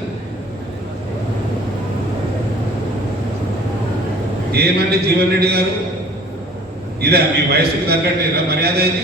ఏమండి జీవన్ రెడ్డి గారు, ఇదా మీ వయసుకు తగ్గట్టేనా మర్యాద? ఇది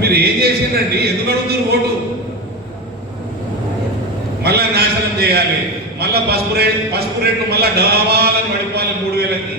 మీరు ఏం చేసిండ్రండి? ఎందుకు అడుగుతారు ఓటు? మళ్ళా నాశనం చేయాలి, మళ్ళా పసుపు రేట్లు మళ్ళా డబాలని పడిపోవాలి 3000కి.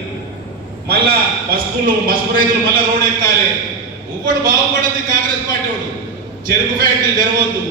మళ్ళా పసుపు రైతులు మళ్ళా రోడ్ ఎక్కాలి. ఒకడు బాగుపడద్ది కాంగ్రెస్ పార్టీ వాడు. చెరుకు ఫ్యాక్టరీలు తెరవద్దు.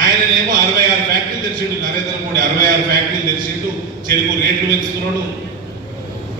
ఆయననేమో 66 ఫ్యాక్టరీలు తెరిచిండు. నరేంద్ర మోడీ 66 ఫ్యాక్టరీలు తెరిచిండు. చెరుకు రేట్లు పెంచుతున్నాడు.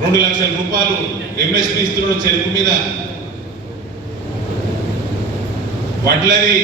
2 లక్షల రూపాయలు ఎంఎస్పీ ఇస్తున్నాడు చెరుకు మీద. వడ్లది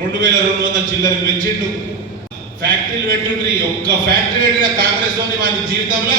2200 చిల్లరలు పెంచిండు. ఫ్యాక్టరీలు పెట్టుండ్రి. ఒక్క ఫ్యాక్టరీ పెట్టిన కాంగ్రెస్ లోని మన జీవితంలో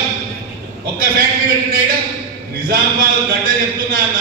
ఒక్క ఫ్యాక్టరీ పెట్టిన నిజామాబాద్ గడ్డ చెప్తున్నా అన్న,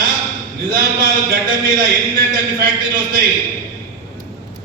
నిజామాబాద్ గడ్డ మీద ఎన్ని ఫ్యాక్టరీలు వస్తాయి.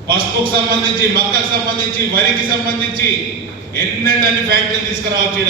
పసుపుకు సంబంధించి, మక్కకు సంబంధించి, వరికి సంబంధించి ఎన్ని ఫ్యాక్టరీలు తీసుకురావచ్చు.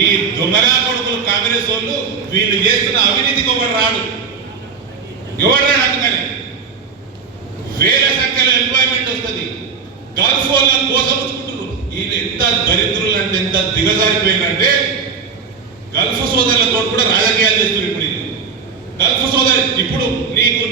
ఈ దొంగరా కొడుకులు కాంగ్రెస్ వాళ్ళు వీళ్ళు చేస్తున్న అవినీతికి ఒకటి రాడు, ఎవరు రాడు. అందుకని వేల సంఖ్యలో ఎంప్లాయ్మెంట్ వస్తుంది. గల్ఫ్ వాళ్ళ కోసం చూసుకుంటున్నారు. వీళ్ళు ఎంత దరిద్రులు అంటే, ఎంత దిగజారిపోయిందంటే, గల్ఫ్ సోదరులతో కూడా రాజకీయాలు చేస్తున్నారు. ఇప్పుడు గల్ఫ్ సోదరు ఇప్పుడు నీకు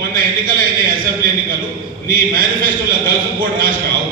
మొన్న ఎన్నికలు అయినాయి, అసెంబ్లీ ఎన్నికలు, నీ మేనిఫెస్టోలో గల్ఫ్ కూడా రాసినావు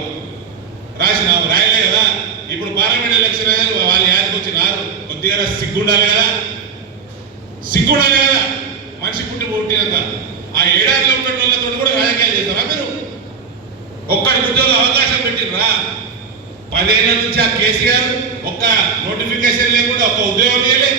రాయలే కదా. ఇప్పుడు పార్లమెంట్ ఎలక్షన్ అయ్యారు, వాళ్ళు యాదకి వచ్చినారు. కొద్దిగా సిగ్గుండాలి కదా. మనిషి పుట్టినాక ఆ ఏడాదిలో ఉన్న వాళ్ళతో కూడా రాజకీయాలు చేస్తారా మీరు? ఒక్కడి ఉద్యోగం అవకాశం పెట్టినరా? 10 ఏళ్ల నుంచి ఆ కేసీఆర్ ఒక్క నోటిఫికేషన్ లేకుండా ఒక్క ఉద్యోగం చేయలే.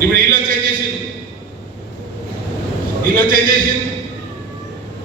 ఇప్పుడు వీళ్ళు వచ్చి ఏం చేసింది?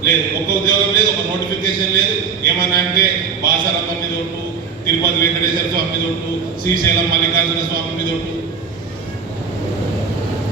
లేదు, ఒక్క ఉద్యోగం లేదు, ఒక నోటిఫికేషన్ లేదు. ఏమన్నా అంటే బాసరమ్మ మీద ఒట్టు, తిరుపతి వెంకటేశ్వర స్వామి మీద ఒట్టు, శ్రీశైలం మల్లికార్జున స్వామి మీద ఒట్టు.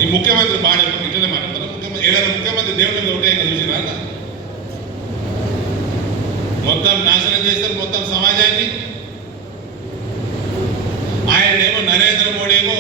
ఈ ముఖ్యమంత్రి బాగా ఇట్లనే మాట్లాడతారు. ఏదైనా ముఖ్యమంత్రి దేవుడి మీద ఒకటే చూసిరా? మొత్తం నాశనం చేస్తారు మొత్తం సమాజాన్ని. ఆయనేమో నరేంద్ర మోడీ ఏమో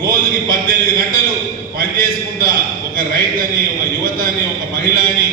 రోజుకి 18 గంటలు పనిచేసుకుంటా ఒక రైతు అని, ఒక యువత అని, ఒక మహిళ అని,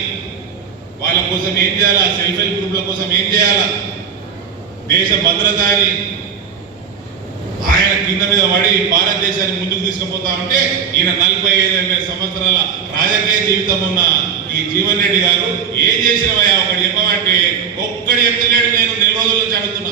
వాళ్ళ కోసం ఏం చేయాలా, సెల్ఫ్ హెల్ప్ గ్రూప్ల కోసం ఏం చేయాలా, దేశ భద్రత అని ఆయన కింద మీద పడి భారతదేశాన్ని ముందుకు తీసుకుపోతామంటే, ఈయన 45 సంవత్సరాల రాజకీయ జీవితం ఉన్న ఈ జీవన్ రెడ్డి గారు ఏం చేసినవయ్యా ఒకటి చెప్పమంటే ఒక్కడి చెప్తలేడు. నేను నెల రోజుల నుంచి అడుగుతున్నా,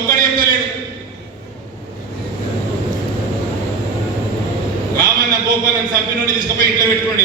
ఒక్కడి చెప్తలేడు. రామన్న గోపాలని సభ్యుని తీసుకుపోయి ఇంట్లో పెట్టుకోండి,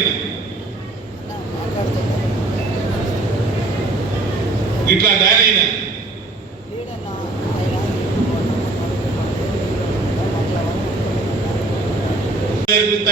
ఇట్లా దారైనా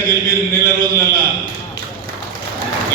గెలిపారు నెల రోజులల్లా.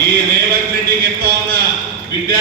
ఈ రేవంత్ రెడ్డికి చెప్తా ఉన్నా, బిడ్డ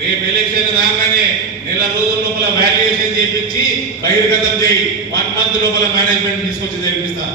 రేపు ఎలక్షన్ రాగానే నెల రోజుల లోపల వాల్యుయేషన్ చేయించి బహిర్గతం చేయి. 1 మంత్ లోపల మేనేజ్మెంట్ తీసుకొచ్చి జరిపిస్తా.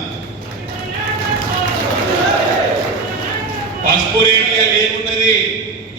పసుపు రేట్ ఏమున్నది?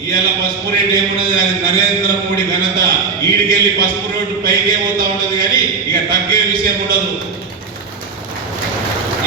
ఇవాళ పసుపు రేట్ ఏమున్నది? అది నరేంద్ర మోడీ ఘనత. ఈడికెళ్ళి పసుపు రేటు పైకే పోతా ఉన్నది కానీ ఇక తగ్గే విషయం ఉండదు.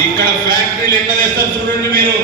ఇక్కడ ఫ్యాక్టరీలు ఎట్లా తెస్తారు చూడండి మీరు.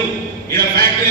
ఇక్కడ ఫ్యాక్టరీ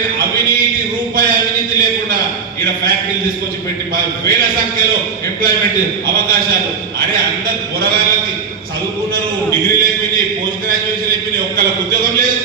రూపాయి అవినీతి లేకుండా ఇక్కడ ఫ్యాక్టరీలు తీసుకొచ్చి పెట్టి వేల సంఖ్యలో ఎంప్లాయ్మెంట్ అవకాశాలు. అరే అందరు పొరగాళ్ళకి చదువుకున్నారు, డిగ్రీలు అయిపోయినాయి, పోస్ట్ గ్రాడ్యుయేషన్ అయిపోయినాయి, ఒక్కళ్ళకి ఉద్యోగం లేదు.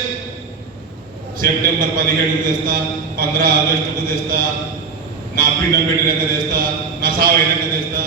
సెప్టెంబర్ 17కు తెస్తా, 15 ఆగస్టుకు తెస్తా, నా పిండం పెట్టినాక తెస్తా, నా సావు అయినాక తెస్తా.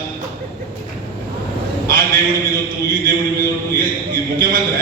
ఆ దేవుడి మీద ఒట్టు, ఈ దేవుడి మీద ఒట్టు. ఈ ముఖ్యమంత్రి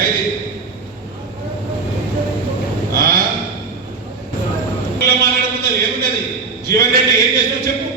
ఇది మాట్లాడుతున్నారు. ఏముంది జీవన్ రెడ్డి ఏం చేసినావు చెప్పు,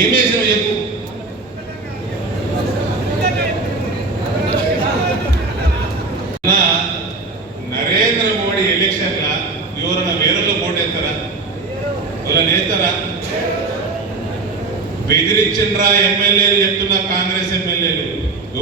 ఏం చేసినావు చెప్పు. నరేంద్ర మోడీ ఎలక్షన్ లా ఎవరైనా వేరేలో ఓటేస్తారా? ఇలా నేస్తారా? బెదిరించిండ్రా ఎమ్మెల్యేలు చెప్తున్నా, కాంగ్రెస్ ఎమ్మెల్యేలు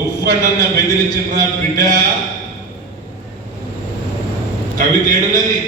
ఎవ్వరన్నా బెదిరించిండ్రా బిడ్డ? కవిత ఏడున్నది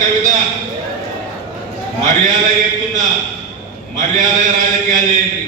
కవిత? మర్యాద చెప్తున్నా, మర్యాదగా రాజకీయాలు చేయండి.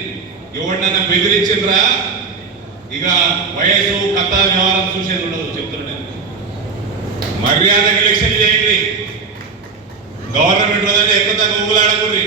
ఎవరినన్నా బెదిరించిండ్రా ఇక వయసు కథ వ్యవహారం చూసేది ఉండదు. చెప్తున్నాను, మర్యాద ఎలక్షన్ చేయండి. గవర్నమెంట్ రోజు ఎక్కువ ఊగులాడకూరి.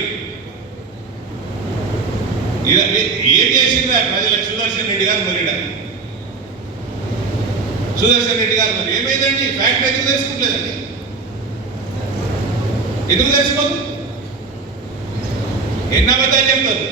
ఏం చేసిందా ప్రజలకు సుదర్శన్ రెడ్డి గారు? మరి సుదర్శన్ రెడ్డి గారు మరి ఏమైందండి? ఫ్యాక్టరీ ఎందుకు తెలుసుకోవట్లేదండి? ఎందుకు తెలుసుకోదు? ఎన్ని అబద్ధాలు చెప్తారు?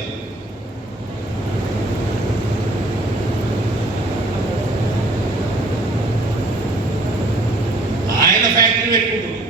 ఆయన ఫ్యాక్టరీ పెట్టుకుంటున్నాడు,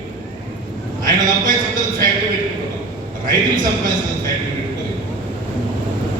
ఆయన సంపాదించిన ఫ్యాక్టరీ పెట్టుకుంటున్నాడు, రైతులు సంపాదించిన ఫ్యాక్టరీ పెట్టుకోరు,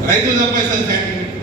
రైతులు సంపాదించిన ఫ్యాక్టరీ పెట్టుకోరు.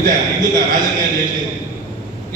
ఇదే ఎందుకు రాజకీయాలు చేసేది?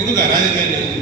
ఎందుకు రాజకీయాలు చేసేది?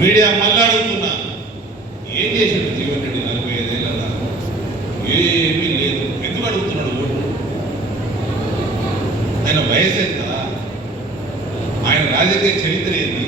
మీడియా మళ్ళా అడుగుతున్నా, ఏం చేసిండు జీవన్ రెడ్డి 45 ఏళ్ళ? ఏమీ లేదు. ఎందుకు అడుగుతున్నాడు ఓటు? ఆయన వయసు ఎంత? ఆయన రాజకీయ చరిత్ర ఏంటి?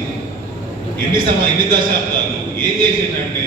ఎన్ని దశాబ్దాలు ఏం చేసిండంటే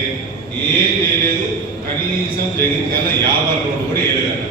ఏం చేయలేదు. కనీసం జగిత్యాల 50 రోడ్డు కూడా వేయలేదు.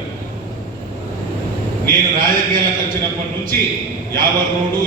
నేను రాజకీయాలకు వచ్చినప్పటి నుంచి 50 రోడ్డు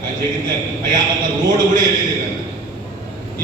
అనే జగిత్యాల రోడ్డు కూడా వేయలేదు కదా.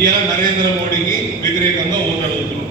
ఈయన నరేంద్ర మోడీకి వ్యతిరేకంగా ఓటు అడుగుతున్నాడు.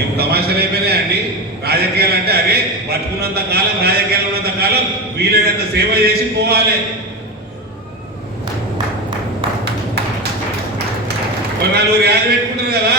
ఏం తమాషాలు అయిపోయినాయండి రాజకీయాలు అంటే? అరే బతుకున్నంత కాలం, రాజకీయాలు ఉన్నంత కాలం వీలైనంత సేవ చేసి పోవాలి. నలుగురు యాద పెట్టుకుంటారు కదా.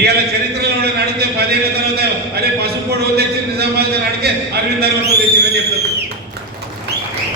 ఇవాళ చరిత్రలో నడితే 10 ఏళ్ళ తర్వాత అరే పసుపుడు తెచ్చింది నిజామాబాద్ అని అడిగితే అరవింద్ ధర్మపురం తెచ్చిందని చెప్తారు.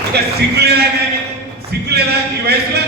ఇంకా సిగ్గులేదా ఈ వయసులో?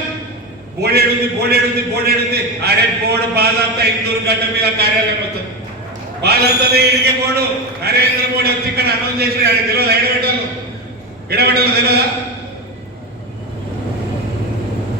బోడేడుంది. అరే బోర్డు బాధంతా ఇందూరు గడ్డ మీద కార్యాలయం వస్తుంది. బాధంతా ఇంటికి బోర్డు నరేంద్ర మోడీ వచ్చి ఇక్కడ అనౌన్స్ చేసిన ఆయన తెలియదు. ఎడబెట్టాలో తెలియదా?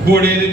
బోడేది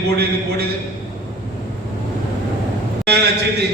వచ్చింది.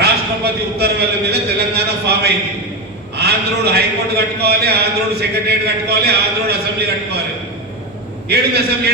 రాష్ట్రపతి ఉత్తర్వుల మీద తెలంగాణ ఫామ్ అయింది. ఆంధ్రోడు హైకోర్టు కట్టుకోవాలి, ఆంధ్రోడు సెక్రటరియట్ కట్టుకోవాలి, ఆంధ్రోడు అసెంబ్లీ కట్టుకోవాలి. 7 అసెంబ్లీ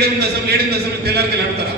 తెల్లారికి అడుగుతారా?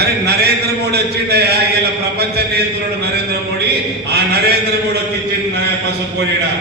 అరే నరేంద్ర మోడీ వచ్చిండయా, ఇలా ప్రపంచ నియంత్రుడు నరేంద్ర మోడీ. ఆ నరేంద్ర మోడీ వచ్చి ఇచ్చిండు పసుపు కోడిడా.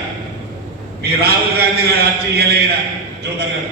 మీ రాహుల్ గాంధీ గారు వచ్చి ఇయ్యలేడా? జోకర్ గారు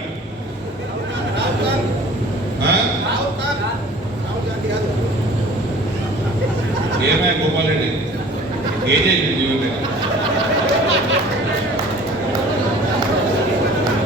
ఏమై గోపాల్ రెడ్డి ఏం చేసింది జీవన్ రెడ్డి?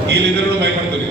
వీళ్ళిద్దరు భయపడుతుంది.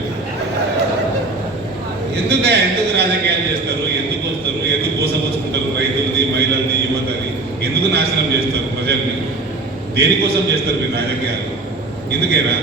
ఎందుకు రాజకీయాలు చేస్తారు? ఎందుకు వస్తారు? ఎందుకు కోసపుచ్చుకుంటారు? రైతులది, మహిళలది, యువతని ఎందుకు నాశనం చేస్తారు ప్రజల్ని? దేనికోసం చేస్తారు మీరు రాజకీయాలు? ఎందుకేనా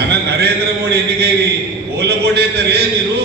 అన్న? నరేంద్ర మోడీ ఎన్నికైంది ఓళ్ళ ఓటేస్తారే మీరు.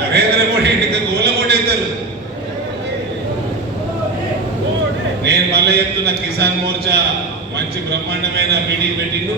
నరేంద్ర మోడీ ఎన్నికకు ఓళ్ళ ఓటేస్తారు. నేను మళ్ళీ చెప్తున్నా, కిసాన్ మోర్చా మంచి బ్రహ్మాండమైన మీటింగ్ పెట్టిండు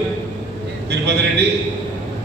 తిరుపతి రెడ్డి.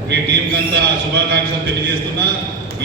మీ టీంకి అంతా శుభాకాంక్షలు తెలియజేస్తున్నా.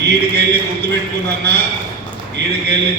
ఈడికెళ్ళి గుర్తుపెట్టుకున్నా, ఈడికెళ్ళి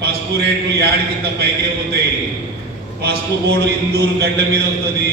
పసుపు రేట్లు యాడికింత పైకే పోతాయి. పసుపు బోర్డు ఇందూరు గడ్డ మీద వస్తుంది.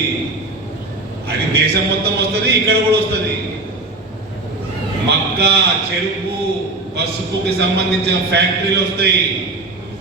అది దేశం మొత్తం వస్తుంది, ఇక్కడ కూడా వస్తుంది. మక్క, చెరుకు, పసుపుకి సంబంధించిన ఫ్యాక్టరీలు వస్తాయి,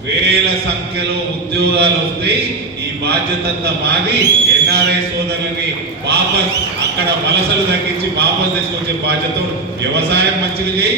వేల సంఖ్యలో ఉద్యోగాలు వస్తాయి. ఈ బాధ్యత అంతా మాది. ఎన్ఆర్ఐ సోదరులని వాపస్ అక్కడ వలసలు తగ్గించి వాపస్ తీసుకొచ్చే బాధ్యత. వ్యవసాయం మంచిగా చేయి,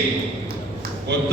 కొత్త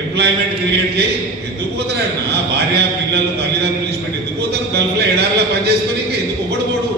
ఎంప్లాయ్మెంట్ క్రియేట్ చేయి. ఎందుకు పోతారన్న భార్య పిల్లలు తల్లిదండ్రులు ఇచ్చిపెట్టి ఎందుకు పోతారు? గల్ఫ్లో ఎడారిలో పనిచేసుకొని ఎందుకు ఒకడు పోడు?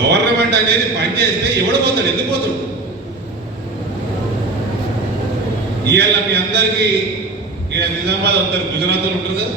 గవర్నమెంట్ అనేది పనిచేస్తే ఎవడు పోతాడు? ఎందుకు పోతాడు? ఇవాళ మీ అందరికీ నిజామాబాద్ ఉంటారు, గుజరాత్లో ఉంటారు కదా,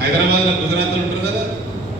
హైదరాబాద్లో గుజరాత్లో ఉంటారు కదా.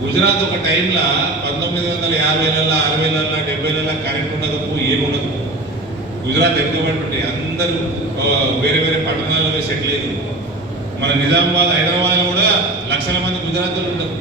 గుజరాత్ ఒక టైంలో 1950లలో 60లలో 70లలో కరెంట్ ఉండదు, ఏముండదు. గుజరాత్ ఎక్కువబడి అందరూ వేరే వేరే పట్టణాల్లో సెటిల్ అయ్యారు. మన నిజామాబాద్ హైదరాబాద్లో కూడా లక్షల మంది గుజరాత్లో ఉంటారు.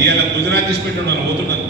ఇవాళ గుజరాత్ తీసిపెట్టి మనం పోతున్నాను,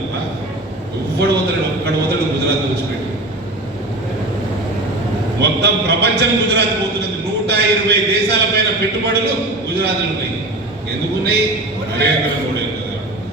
ఎవ్వడు పోతాడు? ఒక్కడు పోతాడు గుజరాత్ తీసిపెట్టి. మొత్తం ప్రపంచం గుజరాత్ పోతున్నది. 120 దేశాల పైన పెట్టుబడులు గుజరాత్లో ఉన్నాయి. ఎందుకున్నాయి? నరేంద్ర మోడీ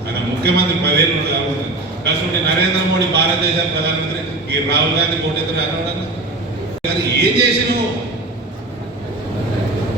ఆయన ముఖ్యమంత్రి 10 ఏళ్ళు కాబట్టి. కాకపోతే నరేంద్ర మోడీ భారతదేశ ప్రధానమంత్రి, ఈ రాహుల్ గాంధీ కోటేంద్ర అనవడానికి ఏం చేసినావు?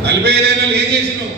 45 ఏళ్ళు ఏం చేసినావు?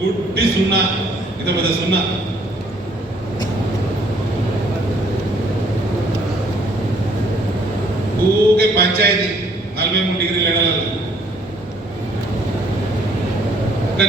గుడ్డి సున్నా, ఇంత పెద్ద సున్నా. ఊకే పంచాయతీ 43 డిగ్రీల ఎడలలో.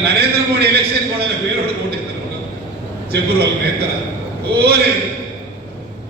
నరేంద్ర మోడీ ఎలక్షన్ కూడా పేరు కోటేస్తారు చెప్పులు వాళ్ళు నేర్తారా? లేదు.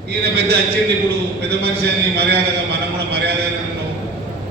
ఈయన పెద్ద వచ్చింది, ఇప్పుడు పెద్ద మనిషి అని మర్యాదగా మనం కూడా మర్యాదగా ఉన్నాం.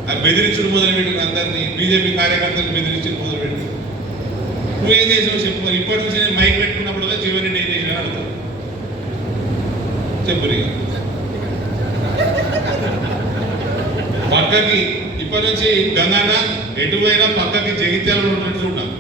అది బెదిరించుడు మొదలుపెట్టిన అందరినీ, బీజేపీ కార్యకర్తలు బెదిరించుడు మొదలుపెట్టి. నువ్వేం చేసావు చెప్పు మరి? ఇప్పటి నుంచి నేను మైక్ పెట్టుకున్నప్పుడు చివరి ఏం చేసినా అడుగుతావు చెప్పు. పక్కకి ఇప్పటి నుంచి గంగాన ఎటువైనా పక్కకి జగిత్యాలు ఉన్నట్టు చూడాలి.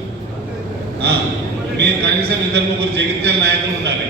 నేను కనీసం 2-3 జగిత్యాల నాయకులు ఉండాలి.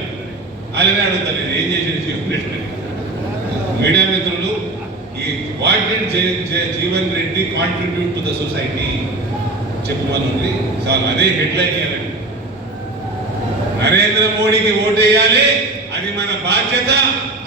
అలానే అడుగుతాను నేను ఏం చేసేది చీఫ్ మినిస్టర్. మీడియా మిత్రులు, ఈ what did Jeevan Reddy contribute to the society చెప్పమని చాలు, అదే హెడ్లైన్ ఇవ్వాలండి. నరేంద్ర మోడీకి ఓటు వేయాలి, అది మన బాధ్యత.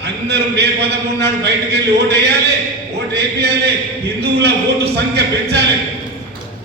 అందరూ మే 11 నాడు బయటకు వెళ్ళి ఓటు వేయాలి, ఓటు వేయాలి. హిందువుల ఓటు సంఖ్య పెంచాలి,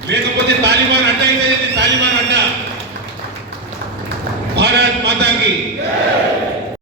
లేకపోతే తాలిబాన్ అడ్డ అయితే తాలిబాన్ అడ్డ. భారత్ మాతాకి